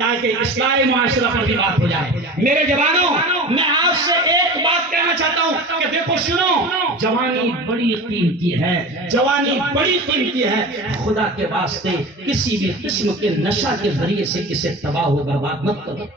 ताकि इस्लाही मुआशरा पर भी बात हो जाए। मेरे जवानों, मैं आपसे एक बात कहना चाहता हूं कि देखो सुनो, जवानी बड़ी कीमती है, जवानी बड़ी कीमती है। खुदा के वास्ते किसी भी किस्म के नशा के जरिए से किसे तबाह हो बर्बाद मत करो।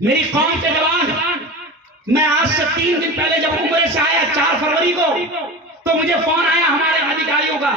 मेरी कौम के जवान, मैं आज से 3 दिन पहले जब उम्रे से आया 4 फरवरी को, तो मुझे फोन आया हमारे अधिकारियों का।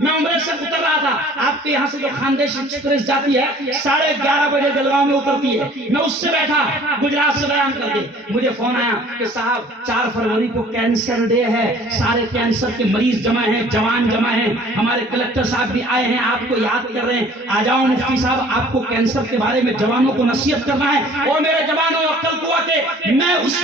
मैं उम्रे से उतर रहा था, आपके यहाँ से जो खानदेश एक्सप्रेस जाती है 11:30 बजे जलगांव में उतरती है, मैं उससे बैठा गुजरात से बयान करके, मुझे फोन आया कि साहब 4 फरवरी को कैंसर डे है, सारे कैंसर के मरीज जमा हैं, जवान जमा हैं, हमारे कलेक्टर साहब भी आए हैं, आपको याद कर रहे हैं, आ जाओ मुफ्ती साहब, आपको कैंसर के बारे में जवानों को नसीहत करना है। और मेरे जवानों अक्ल कुआ के, मैं उस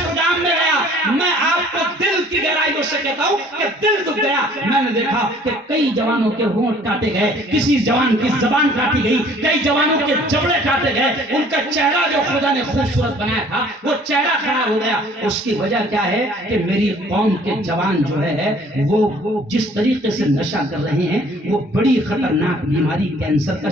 प्रोग्राम में गया, मैं आपको दिल की गहराइयों से कहता हूँ कि दिल दुख गया। मैंने देखा कि कई जवानों के होंठ काटे गए, किसी जवान की जबान काटी गई, कई जवानों के जबड़े काटे गए, उनका चेहरा जो खुदा ने खूबसूरत बनाया था वो चेहरा खराब हो गया। उसकी वजह क्या है कि मेरी कौम के जवान जो है वो जिस तरीके से नशा कर रहे हैं, वो बड़ी खतरनाक बीमारी कैंसर का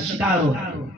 शिकार हो रहा है।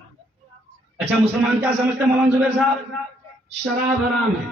अच्छा, मुसलमान क्या समझते हैं मौलाना जुबैर साहब? शराब हराम है।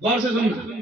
गौर से सुनना,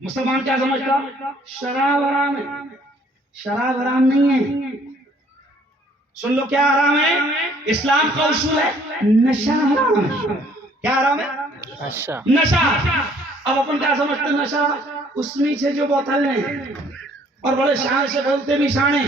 मुसलमान क्या समझता? शराब हराम है। शराब हराम नहीं है। सुन लो क्या हराम है। इस्लाम का उसूल है नशा हराम है। क्या हराम है? नशा। नशा। अब अपन क्या समझते? नशा उसमें से जो बोतल है, और बड़े शान से बोलते भी शाने,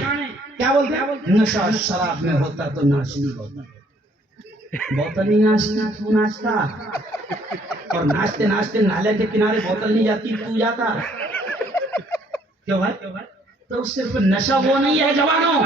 क्या बोलते हैं? नशा शराब में होता तो नाच नहीं होता। बोतल नहीं नाचती, तू नाचता, और नाचते नाचते नाले के किनारे बोतल नहीं जाती, तू जाता। क्यों भाई? तो सिर्फ नशा वो नहीं है जवानों,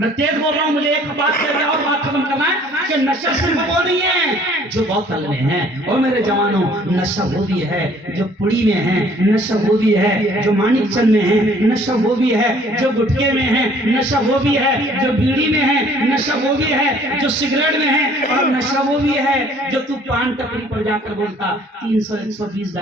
मैं तेज बोल रहा हूँ, मुझे एक बात करके और बात खत्म करना है कि नशा सिर्फ वो नहीं है जो बोतल में है। और मेरे जवानों, नशा वो भी है जो पुड़ी में है, नशा वो भी है जो मानिकचंद में है, नशा वो भी है जो गुटके में है, नशा वो भी है जो बीड़ी में है, नशा वो भी है जो सिगरेट में है, और नशा वो भी है जो तू पान टपरी पर जाकर बोलता 300 120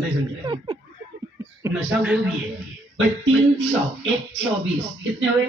नहीं समझे? नशा वो भी है भाई। 300 120 कितने हुए?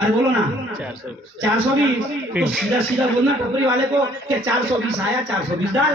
अरे बोलो ना, 420। तो सीधा सीधा बोलना टपरी वाले को कि 420 आया, 420 डाल।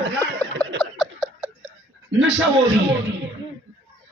नशा वो भी है।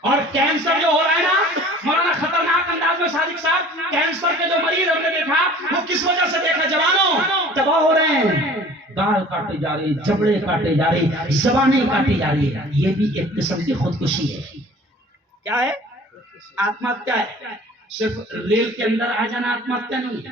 और कैंसर जो हो रहा है ना मौलाना, खतरनाक अंदाज में सादिक साहब, कैंसर के जो मरीज हमने देखा वो किस वजह से देखा? जवानों तबाह हो रहे हैं, गाल काटे जा रही, जबड़े काटे जा रही, जबानें काटी जा रही है। ये भी एक किस्म की खुदकुशी है। क्या है? आत्महत्या है। सिर्फ रेल के अंदर आ जाना आत्महत्या नहीं है।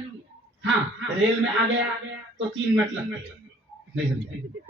हाँ, रेल में आ गया तो 3 मिनट लगते, नहीं समझे?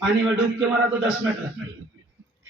पानी में डूब के मरा तो 10 मिनट लगते,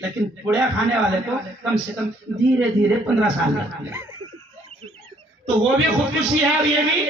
लेकिन पुड़िया खाने वाले को कम से कम धीरे धीरे 15 साल लगते हैं। तो वो भी खुदकुशी है, और ये भी,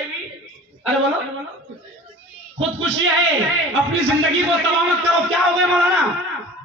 अरे बोलो, खुदकुशी है। अपनी जिंदगी को तबाह मत करो। क्या हो गया मौलाना?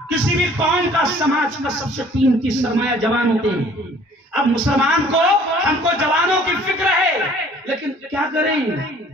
किसी भी कौम का, समाज का सबसे कीमती सरमाया जवान होते हैं। अब मुसलमान को, हमको जवानों की फिक्र है, लेकिन क्या करें,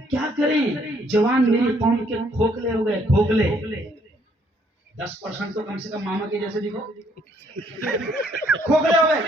क्या करें? जवान मेरी कौम के खोखले हो गए, खोखले। 10% तो कम से कम मामा के जैसे दिखो, खोखले हो गए।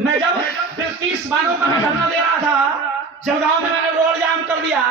मैं जब बिल्किस बानो का धरना दे रहा था जलगांव में, मैंने रोड जाम कर दिया।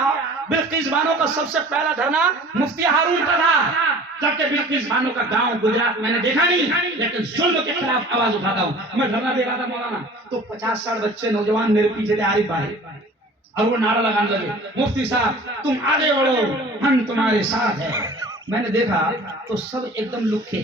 बिल्किस बानो का सबसे पहला धरना मुफ्ती हारून का था, जबकि बिल्किस बानो का गांव गुजरात मैंने देखा नहीं, लेकिन जुल्म के खिलाफ आवाज उठाता हूँ। मैं धरना दे रहा था मौलाना, तो 50-60 बच्चे नौजवान मेरे पीछे थे, आरिफ भाई, और वो नारा लगाने लगे, मुफ्ती साहब तुम आगे बढ़ो, हम तुम्हारे साथ हैं। मैंने देखा तो सब एकदम लुखे,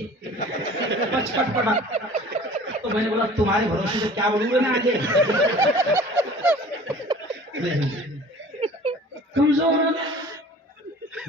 पचपट। तो मैंने बोला तुम्हारे भरोसे से क्या बोलूंगा मैं आगे? कमजोर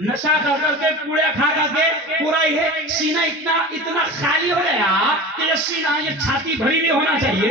नशा कर करके कूड़े खा करके पूरा ये सीना इतना इतना खाली हो गया कि ये सीना ये छाती भरी भी होना चाहिए।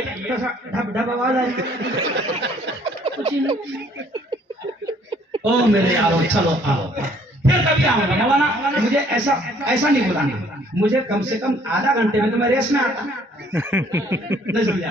ढब ढब आवाज आई कुछ ही नहीं। ओ मेरे यारो चलो आओ फिर कभी आऊंगा मौलाना। मुझे ऐसा ऐसा नहीं बुलाना, मुझे कम से कम आधा घंटे में तो मैं रेस में आता नहीं समझा,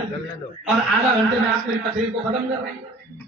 और आधा घंटे में आप मेरी तकरीर को खत्म कर रहे हैं,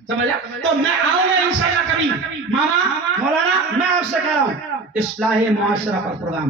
समझा? तो मैं आऊंगा इंशाल्लाह कभी। मामा मौलाना मैं आपसे कह रहा हूँ इस्लाहे मुआशरा पर प्रोग्राम।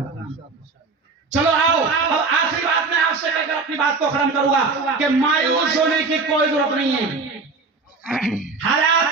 चलो आओ। अब आखिरी बात मैं आपसे कहकर अपनी बात को खत्म करूंगा कि मायूस होने की कोई जरूरत नहीं है। हालात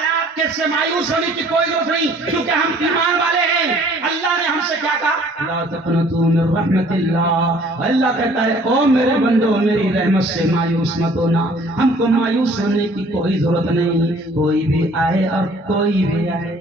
से मायूस होने की कोई जरूरत नहीं, क्योंकि हम ईमान वाले हैं। अल्लाह ने हमसे क्या कहा? ला तक़नतू मिन रहमतिल्लाह। अल्लाह कहता है ओ मेरे बंदो मेरी रहमत से मायूस मत होना। हमको मायूस होने की कोई जरूरत नहीं, कोई भी आए और कोई भी आए।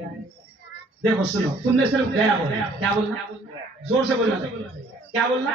देखो सुनो, तुमने सिर्फ गया बोला, क्या बोलना? जोर से बोलना, क्या बोलना?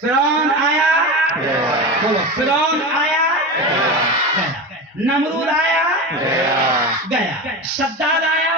फिरौन आया, बोलो फिरौन आया, नमरूद आया, गया। शद्दाद आया,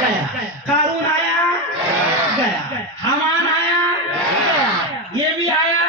गया। कारून आया, गया। हमान आया, गया। ये भी आया,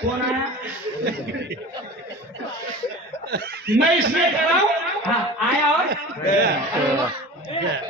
कौन आया? मैं इसलिए कह रहा हूँ हाँ आया और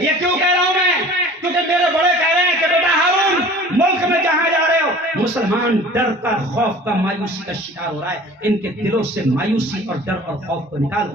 ये क्यों कह रहा हूँ मैं? क्योंकि मेरे बड़े कह रहे हैं कि बेटा हारून मुल्क में जहां जा रहे हो मुसलमान डर का खौफ का मायूसी का शिकार हो रहा है। इनके दिलों से मायूसी और डर और खौफ को निकालो।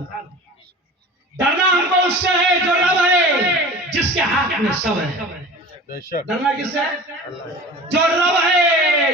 डरना हमको उससे है जो रब है, जिसके हाथ में सब है। डरना किससे है? जो रब है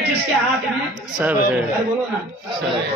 जिसके हाथ में सब है। अरे बोलो ना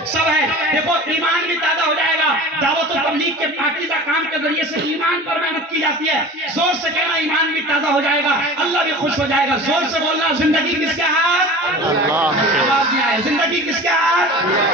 सब है। देखो ईमान भी ताजा हो जाएगा। दावत और तबलीग के पाकीज़ा काम के जरिए से ईमान पर मेहनत की जाती है। जोर से कहना ईमान भी ताजा हो जाएगा, अल्लाह भी खुश हो जाएगा। जोर से बोलना जिंदगी किसके हाथ? आवाज नहीं आए। जिंदगी किसके हाथ?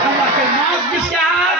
अल्लाह के। मौत किसके हाथ?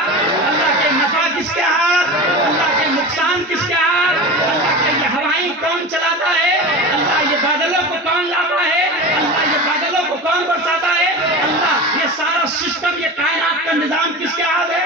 अल्लाह के। नफा किसके हाथ? अल्लाह के। नुकसान किसके हाथ? अल्लाह के। ये हवाएं कौन चलाता है? अल्लाह। ये बादलों को कौन लाता है? अल्लाह। ये बादलों को कौन बरसाता है? अल्लाह। ये सारा सिस्टम ये कायनात का निजाम किसके हाथ है?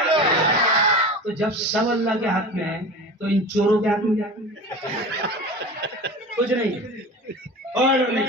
तो जब सब अल्लाह के हाथ में है तो इन चोरों के हाथ में क्या? कुछ नहीं और नहीं।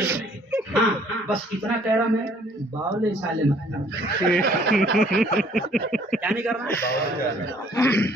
हाँ बस इतना कह रहा मैं, बावले साले मत करना। क्या नहीं करना?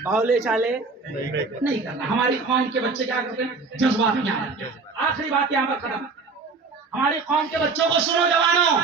बावले चाले नहीं करना। हमारी कौम के बच्चे क्या करते हैं? जज्बात में आ जाते हैं। आखिरी बात यहाँ पर खत्म। हमारी कौम के बच्चों को सुनो जवानों,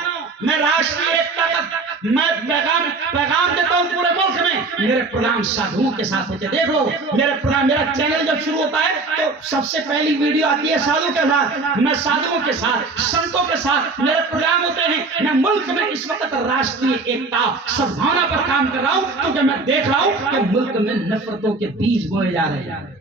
मैं राष्ट्रीय एकता का मैं पैगाम देता हूँ पूरे मुल्क में। मेरे प्रोग्राम साधुओं के साथ होते, देख लो मेरे प्रोग्राम, मेरा चैनल जब शुरू होता है तो सबसे पहली वीडियो आती है साधु के साथ। मैं साधुओं के साथ, संतों के साथ मेरे प्रोग्राम होते हैं। मैं मुल्क में इस वक्त राष्ट्रीय एकता सद्भावना पर काम कर रहा हूँ, क्योंकि मैं देख रहा हूँ कि मुल्क में नफरतों के बीज बोए जा रहे हैं।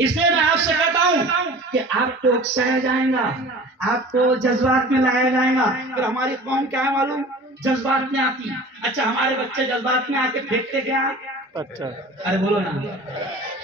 इसलिए मैं आपसे कहता हूं कि आपको उकसाया जाएगा, आपको जज्बात में लाया जाएगा। फिर हमारी कौम क्या है मालूम? जज्बात में आती। अच्छा हमारे बच्चे जज्बात में आके फेंकते क्या? अच्छा अरे बोलो ना,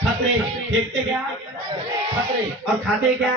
फतरे फेंकते क्या? फतरे। और खाते क्या?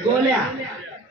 गोलियां।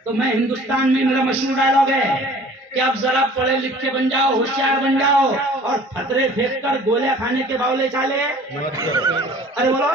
तो मैं हिंदुस्तान में मेरा मशहूर डायलॉग है कि आप जरा पढ़े लिखे बन जाओ, होशियार बन जाओ, और फतरे फेंक कर गोलियां खाने के बावले चाले अरे बोलो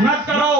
मत करो।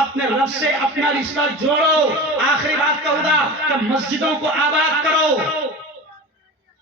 अपने रब से अपना रिश्ता जोड़ो। आखिरी बात कहूंगा कि मस्जिदों को आबाद करो।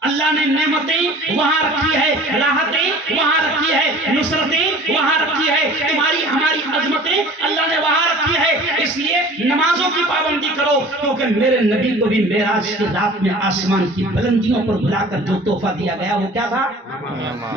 अल्लाह ने नेमतें वहां रखी है, राहतें वहां रखी है, नुसरतें वहां रखी है, तुम्हारी हमारी अजमतें अल्लाह ने वहां रखी है। इसलिए नमाजों की पाबंदी करो, क्योंकि मेरे नबी को भी मेराज की रात में आसमान की बुलंदियों पर बुलाकर जो तोहफा दिया गया वो क्या था?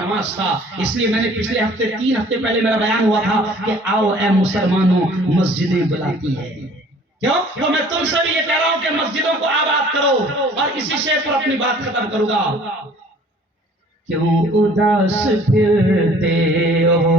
नमाज था। इसलिए मैंने पिछले हफ्ते 3 हफ्ते पहले मेरा बयान हुआ था कि आओ ए मुसलमानों मस्जिदें बुलाती है। क्यों? तो मैं तुमसे भी ये कह रहा हूं कि मस्जिदों को आबाद करो। और इसी शेर पर अपनी बात खत्म करूंगा। क्यों उदास फिरते हो,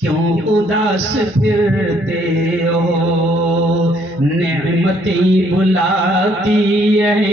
क्यों उदास फिरते हो, नेमतें बुलाती हैं।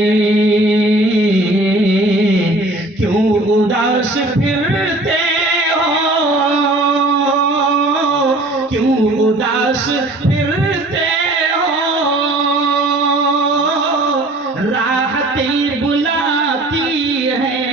क्यों उदास फिरते हो, क्यों उदास फिरते हो, राहतें बुलाती हैं।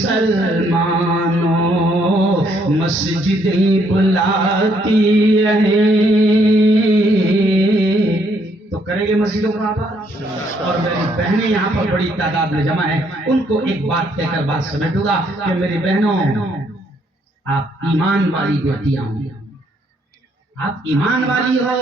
मुसलमानों मस्जिदें बुलाती है। तो करेंगे मस्जिदों का आभार। और मेरी बहनें यहाँ पर बड़ी तादाद में जमा है, उनको एक बात कहकर बात समेटूंगा कि मेरी बहनों, आप ईमान वाली बेटियां हो, आप ईमान वाली हो।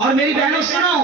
और मेरी बहनों सुनो,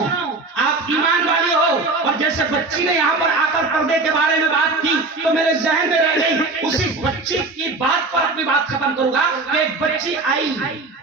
आप ईमान वाली हो। और जैसे बच्ची ने यहाँ पर आकर पर्दे के बारे में बात की तो मेरे जहन में रह गई, उसी बच्ची की बात पर अपनी बात खत्म करूंगा कि एक बच्ची आई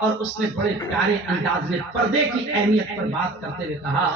और उसने बड़े प्यारे अंदाज में पर्दे की अहमियत पर बात करते हुए कहा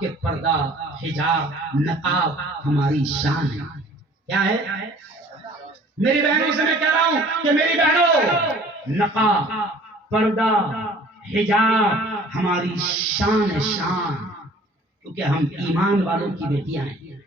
कि पर्दा, हिजाब, नकाब हमारी शान है। क्या है? मेरी बहनों से मैं कह रहा हूं कि मेरी बहनों, नकाब, पर्दा, हिजाब हमारी शान है, शान, क्योंकि हम ईमान वालों की बेटियां हैं।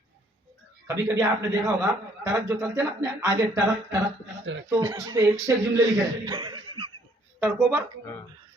कभी कभी आपने देखा होगा ट्रक जो चलते हैं ना अपने आगे, ट्रक ट्रक, तो उस पे एक से एक जुमले लिखे हैं ट्रकों पर।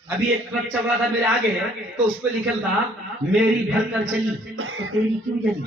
अभी एक ट्रक चल रहा था मेरे आगे, तो उस पे लिखल था मेरी भरकर चली तो तेरी क्यों जली।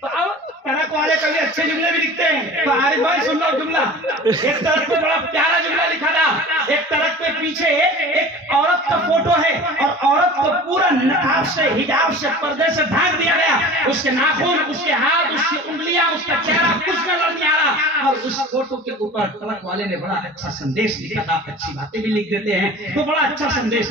तो अब ट्रक वाले कभी अच्छे जुमले भी लिखते हैं। तो आरिफ भाई सुन लो जुमला। एक ट्रक पे बड़ा प्यारा जुमला लिखा था, एक ट्रक पे पीछे एक औरत का फोटो है और औरत को पूरा नकाब से, हिजाब से, पर्दे से ढांक दिया गया। उसके नाखून, उसके हाथ, उसकी उंगलियां, उसका चेहरा कुछ नजर नहीं आ रहा। और उस फोटो के ऊपर ट्रक वाले ने बड़ा अच्छा संदेश लिखा था। अच्छी बातें भी लिख देते हैं, तो बड़ा अच्छा संदेश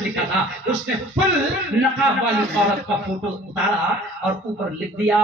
लिखा था। उसने फुल नकाब वाली औरत का फोटो उतारा और ऊपर लिख दिया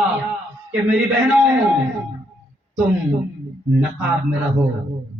कि मेरी बहनों, तुम नकाब में रहो,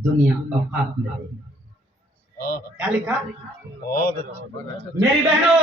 दुनिया औकात में रहो। क्या लिखा? बहुत अच्छा। मेरी बहनों,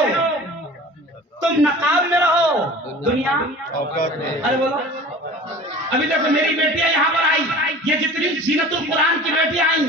तुम नकाब में रहो, दुनिया औकात में। अरे बोलो। अभी देखो मेरी बेटियां यहाँ पर आई, ये जितनी जीनतुल कुरान की बेटियां आई,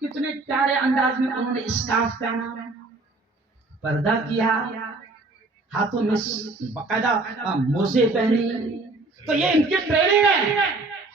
कितने प्यारे अंदाज में उन्होंने स्कार्फ पहना, पर्दा किया, हाथों में बाकायदा मोजे पहने। तो ये इनकी ट्रेनिंग है।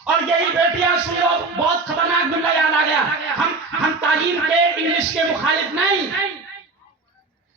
और यही बेटियां सुनो, बहुत खतरनाक जुमला याद आ गया। हम तालीम के, इंग्लिश के मुखालिफ नहीं,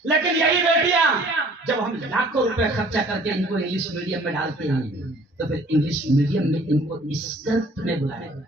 लेकिन यही बेटियां, जब हम लाखों रुपए खर्चा करके इनको इंग्लिश मीडियम में डालते हैं, तो फिर इंग्लिश मीडियम में इनको स्कर्ट में बुलाएगा।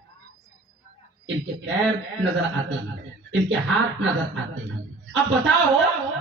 इनके पैर नजर आते हैं, इनके हाथ नजर आते हैं। अब बताओ,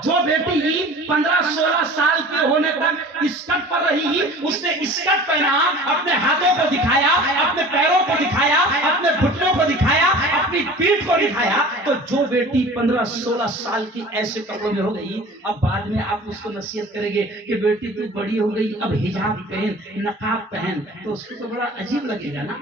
जो बेटी 15-16 साल के होने तक स्कर्ट पर रही, उसने स्कर्ट पहना, अपने हाथों को दिखाया, अपने पैरों को दिखाया, अपने घुटनों को दिखाया, अपनी पीठ को दिखाया, तो जो बेटी 15-16 साल की ऐसे कपड़ों में हो गई, अब बाद में आप उसको नसीहत करेंगे कि बेटी तू बड़ी हो गई, अब हिजाब पहन, नकाब पहन, तो उसको तो बड़ा अजीब लगेगा ना।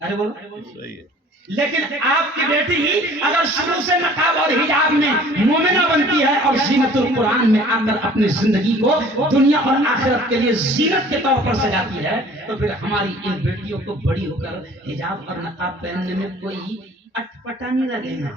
अरे बोलो सही है। लेकिन आपकी बेटी अगर शुरू से नकाब और हिजाब में मोमिना बनती है और जीनतुल कुरान में आकर अपनी जिंदगी को दुनिया और आखिरत के लिए जीनत के तौर पर सजाती है, तो फिर हमारी इन बेटियों को बड़ी होकर हिजाब और नकाब पहनने में कोई अटपटा नहीं लगेगा,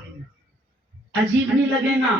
अजीब नहीं लगेगा,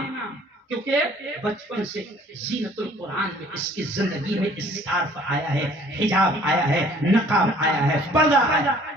क्योंकि बचपन से जीनतुल कुरान में इसकी जिंदगी में स्कार्फ आया है, हिजाब आया है, नकाब आया है, पर्दा आया है।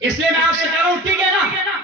इसलिए मैं आपसे कह रहा हूं, ठीक है ना,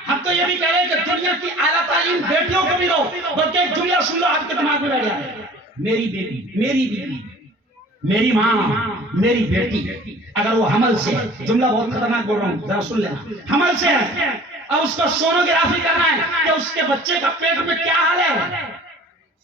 हम तो ये भी कह रहे हैं कि दुनिया की आला तालीम बेटियों को भी दो। बल्कि एक जुमला सुन लो, आपके दिमाग में बैठ गया, मेरी बेटी, मेरी बीवी, मेरी माँ, मेरी बेटी, अगर वो हमल से है, जुमला बहुत खतरनाक बोल रहा हूँ, जरा सुन लेना, हमल से है, अब उसको सोनोग्राफी करना है कि उसके बच्चे का पेट में क्या हाल है,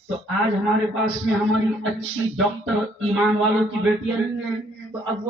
तो आज हमारे पास में हमारी अच्छी डॉक्टर ईमान वालों की बेटियां नहीं है, तो अब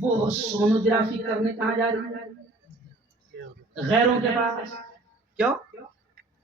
वो सोनोग्राफी करने कहाँ जा रही है? गैरों के पास। क्यों?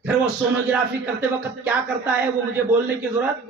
फिर वो सोनोग्राफी करते वक्त क्या करता है, वो मुझे बोलने की जरूरत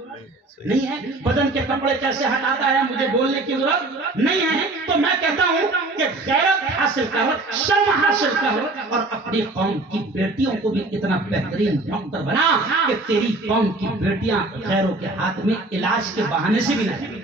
नहीं है। बदन के कपड़े कैसे हटाता है, मुझे बोलने की जरूरत नहीं है। तो मैं कहता हूं कि गैरत हासिल कर, शर्म हासिल कर, और अपनी कौम की बेटियों को भी इतना बेहतरीन डॉक्टर बना कि तेरी कौम की बेटियां गैरों के हाथ में इलाज के बहाने से भी नहीं।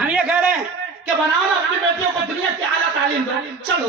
हम ये कह रहे हैं कि बनाओ ना अपनी बेटियों को दुनिया की आला तालीम दो। चलो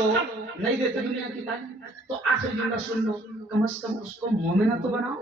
नहीं देते दुनिया की तालीम, तो आखिरी जुमला सुन लो, कम से कम उसको मोमिना तो बनाओ,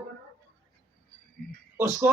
उसको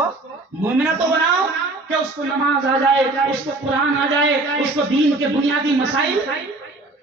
मोमिना तो बनाओ कि उसको नमाज आ जाए, उसको कुरान आ जाए, उसको दीन के बुनियादी मसाइल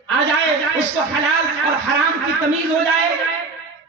आ जाए, उसको हलाल और हराम की तमीज हो जाए।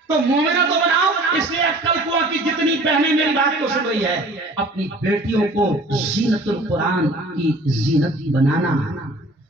तो मोमिना तो बनाओ इसलिए अक्कल कुआं की जितनी बहनें मेरी बात को सुन रही है, अपनी बेटियों को जीनतुल कुरान की जीनत बनाना,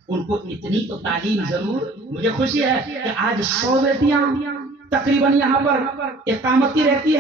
उनको इतनी तो तालीम जरूर। मुझे खुशी है कि आज 100 बेटियां तकरीबन यहाँ पर इकामती रहती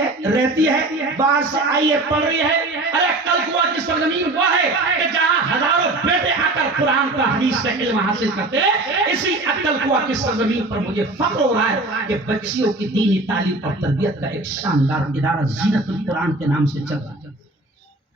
है, बाहर से आई है, पढ़ रही है। अरे कल कुआं की सरजमीन वो है कि जहाँ हजारों बेटे आकर कुरान का हदीस का इल्म हासिल करते हैं। इसी अक्कल कुआं की सरजमीन पर मुझे फख्र हो रहा है कि बच्चियों की दीनी तालीम और तरबियत का एक शानदार इदारा जीनतुल कुरान के नाम से चल रहा है।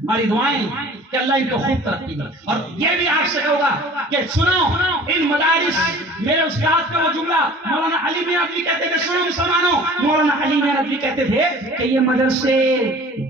हमारी दुआएं कि अल्लाह इनको खूब तरक्की दे। और ये भी आपसे कहूंगा कि सुनो इन मदारिस, मेरे उस्ताद का वो जुमला मौलाना अली मियां नदवी कहते थे, सुनो मुसलमानों, मौलाना अली मियां नदवी कहते थे कि ये मदरसे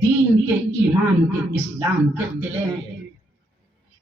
दीन के, ईमान के, इस्लाम के किले हैं।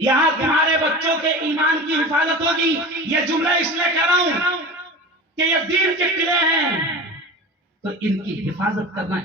यहाँ तुम्हारे बच्चों के ईमान की हिफाजत होगी। ये जुमला इसलिए कह रहा हूं कि ये दीन के किले हैं, तो इनकी हिफाजत करना,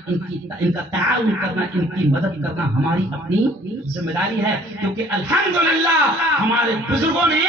इनका ताउन करना, इनकी मदद करना हमारी अपनी जिम्मेदारी है। क्योंकि अल्हम्दुलिल्लाह हमारे बुजुर्गों ने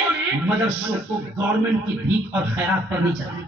मदरसों को गवर्नमेंट की भीख और खैरात पर नहीं चलाया।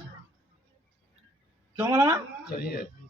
क्यों बोला?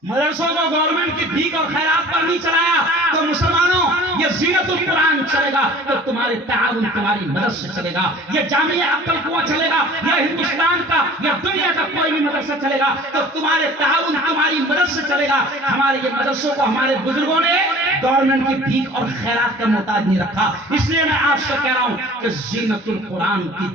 मदरसों को गवर्नमेंट की भीख और खैरात पर नहीं चलाया। तो मुसलमानों, ये जीनतुल कुरान चलेगा तो तुम्हारे ताउन, तुम्हारी मदद से चलेगा। ये जामिया अक्कल कुआं चलेगा, या हिंदुस्तान का या दुनिया का कोई भी मदरसा चलेगा तो तुम्हारे ताउन, तुम्हारी मदद से चलेगा। हमारे ये मदरसों को हमारे बुजुर्गों ने गवर्नमेंट की भीख और खैरात का मोहताज नहीं रखा। इसलिए मैं आपसे कह रहा हूं कि जीनतुल कुरान की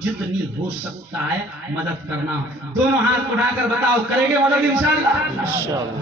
जितनी हो सकता है मदद करना। दोनों हाथ उठाकर बताओ, करेंगे मदद इंशाअल्लाह।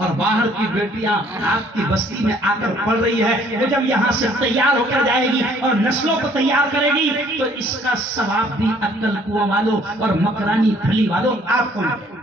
और बाहर की बेटियां आपकी बस्ती में आकर पढ़ रही है, वो जब यहाँ से तैयार होकर जाएगी और नस्लों को तैयार करेगी तो इसका सवाब भी अक्कल कुआं वालों और मकरानी फली वालों आपको मिलेगा।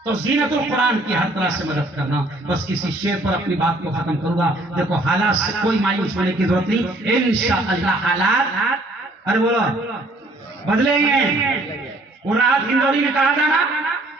तो जीनतुल कुरान की हर तरह से मदद करना। बस किसी शेर पर अपनी बात को खत्म करूंगा। देखो, हालात से कोई मायूस होने की जरूरत नहीं, इंशाअल्लाह हालात, अरे बोलो, बदलेंगे। वो राहत इंदौरी ने कहा था ना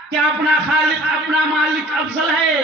कि अपना खालिक अपना मालिक अफजल है।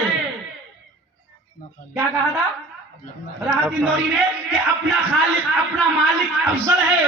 क्या कहा था राहत इंदौरी ने? कि अपना खालिक अपना मालिक अफजल है।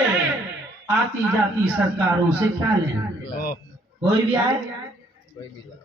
आती जाती सरकारों से क्या लेना, कोई भी आए,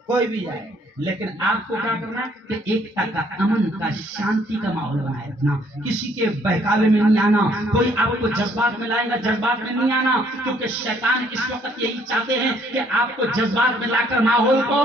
कोई भी जाए, लेकिन आपको क्या करना है कि एकता का, अमन का, शांति का माहौल बनाए रखना। किसी के बहकावे में नहीं आना, कोई आपको जज्बात में लाएगा, जज्बात में नहीं आना। क्योंकि शैतान इस वक्त यही चाहते हैं कि आपको जज्बात में लाकर माहौल को,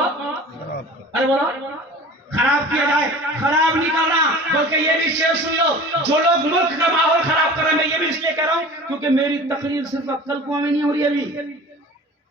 अरे बोलो, खराब किया जाए। खराब नहीं करना, बल्कि ये भी शेर सुन लो, जो लोग मुल्क का माहौल खराब कर रहे हैं, मैं ये भी इसलिए कह रहा हूँ क्योंकि मेरी तकरीर सिर्फ अक्कल कुआं में नहीं हो रही अभी।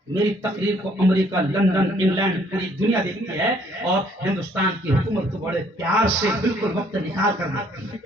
मेरी तकरीर को अमेरिका, लंदन, इंग्लैंड, पूरी दुनिया देखती है और हिंदुस्तान की हुकूमत को बड़े प्यार से बिल्कुल वक्त निकाल कर देखती है।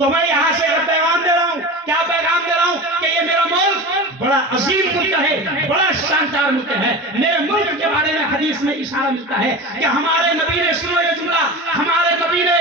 तो मैं यहाँ से पैगाम दे रहा हूँ, क्या पैगाम दे रहा हूँ कि ये मेरा मुल्क बड़ा अजीम मुल्क है, बड़ा शानदार मुल्क है। मेरे मुल्क के बारे में हदीस में इशारा मिलता है कि हमारे नबी ने, सुनो ये जुमला, हमारे नबी ने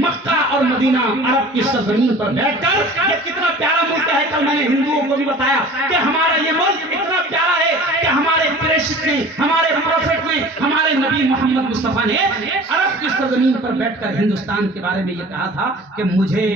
मक्का और मदीना, अरब की सरजमीन पर बैठकर, ये कितना प्यारा मुल्क है। कल मैंने हिंदुओं को भी बताया कि हमारा ये मुल्क इतना प्यारा है कि हमारे प्रेषित ने, हमारे प्रोफेट ने, हमारे नबी मोहम्मद मुस्तफा ने अरब की सरजमीन पर बैठकर हिंदुस्तान के बारे में ये कहा था कि मुझे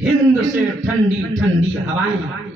हिंद से ठंडी ठंडी हवाएं,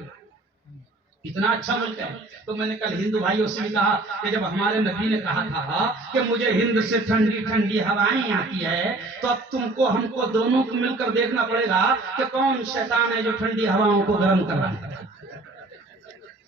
इतना अच्छा मुल्क है। तो मैंने कल हिंदू भाइयों से भी कहा कि जब हमारे नबी ने कहा था कि मुझे हिंद से ठंडी ठंडी हवाएं आती है, तो अब तुमको हमको दोनों को मिलकर देखना पड़ेगा कि कौन शैतान है जो ठंडी हवाओं को गर्म कर रहा है।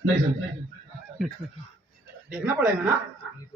नहीं समझे? देखना पड़ेगा ना,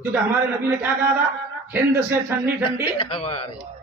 क्योंकि हमारे नबी ने क्या कहा था, हिंद से ठंडी ठंडी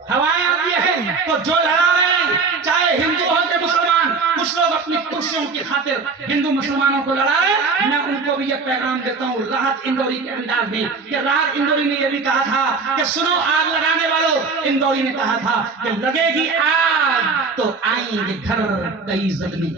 हवाएं आती है। तो जो लड़ा रहे हैं, चाहे हिंदू हो के मुसलमान, कुछ लोग अपनी कुर्सियों की खातिर हिंदू मुसलमानों को लड़ा रहे हैं, मैं उनको भी ये पैगाम देता हूँ राहत इंदौरी के अंदाज में कि राहत इंदौरी ने यह भी कहा था कि सुनो आग लगाने वालों, इंदौरी ने कहा था कि लगेगी आग तो आएंगे घर कई जख्मी,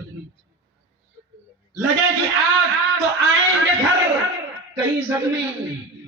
लगेगी आग तो आएंगे घर कई जख्मी।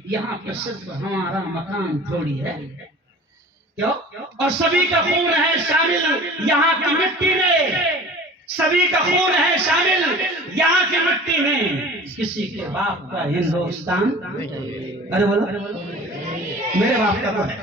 यहाँ पे सिर्फ हमारा मकान थोड़ी है, क्यों? और सभी का खून है शामिल यहाँ की मिट्टी में, सभी का खून है शामिल यहाँ की मिट्टी में। किसी के बाप का हिंदुस्तान, अरे बोलो, मेरे बाप का तो है,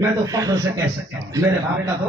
मैं तो फख्र से कह सकता हूँ, मेरे बाप का तो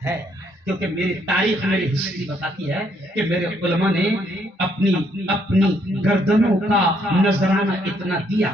है, क्योंकि मेरी तारीख, मेरी हिस्ट्री बताती है कि मेरे उलमा ने अपनी अपनी गर्दनों का नजराना इतना दिया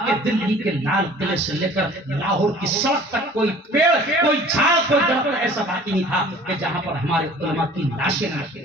कि दिल्ली के लाल किले से लेकर लाहौर की सड़क तक कोई पेड़, कोई झाड़, कोई दरख्त ऐसा बाकी नहीं था कि जहां पर हमारे उलमा की लाशें न रखी।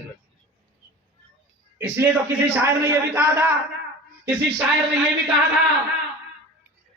इसलिए तो किसी शायर ने यह भी कहा था, किसी शायर ने यह भी कहा था,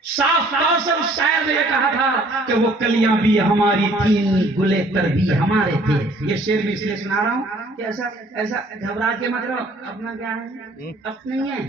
साफ तौर से उस शायर ने यह कहा था कि वो कलियां भी हमारी थी, गुले तर भी हमारे थे। ये शेर भी इसलिए सुना रहा हूं कि ऐसा ऐसा घबरा के मत रहो, अपना क्या है, अपनी है।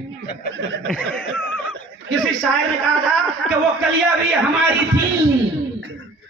किसी शायर ने कहा था कि वो कलियां भी हमारी थी,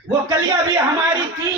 वो कलियां भी हमारी थी,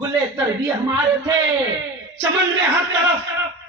गुले तर भी हमारे थे। चमन में हर तरफ,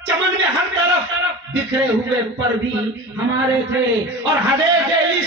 चमन में हर तरफ बिखरे हुए पर भी हमारे थे। और हदे दिल्ली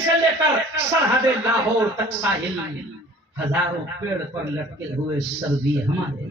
से लेकर सरहदे लाहौर तक साहिल, हजारों पेड़ पर लटके हुए सर भी हमारे।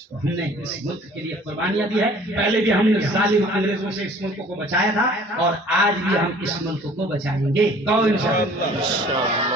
तो हमने इस मुल्क के लिए कुर्बानियां दी है। पहले भी हमने जालिम अंग्रेजों से इस मुल्क को बचाया था और आज भी हम इस मुल्क को बचाएंगे। कहो इंशाअल्लाह,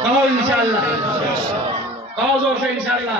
कहो इंशाअल्लाह, कहो जोर से इंशाअल्लाह।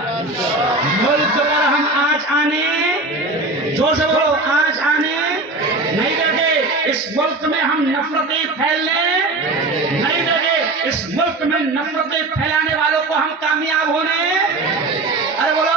मुल्क पर हम आज आने, जोर से बोलो, आज आने नहीं देंगे। इस मुल्क में हम नफरतें फैलने नहीं देंगे। इस मुल्क में नफरतें फैलाने वालों को हम कामयाब होने, अरे बोलो,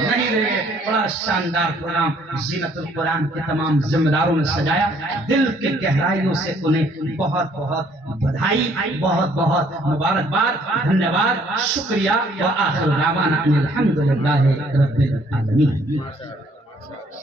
नहीं देंगे। बड़ा शानदार प्रोग्राम ज़ीनतुल कुरान के तमाम जिम्मेदारों ने सजाया। दिल के गहराइयों से उन्हें बहुत बहुत बधाई, बहुत बहुत मुबारकबाद, धन्यवाद, शुक्रिया। व आखिर दावाना अनिल हम्दुलिल्लाहि रब्बिल आलमीन।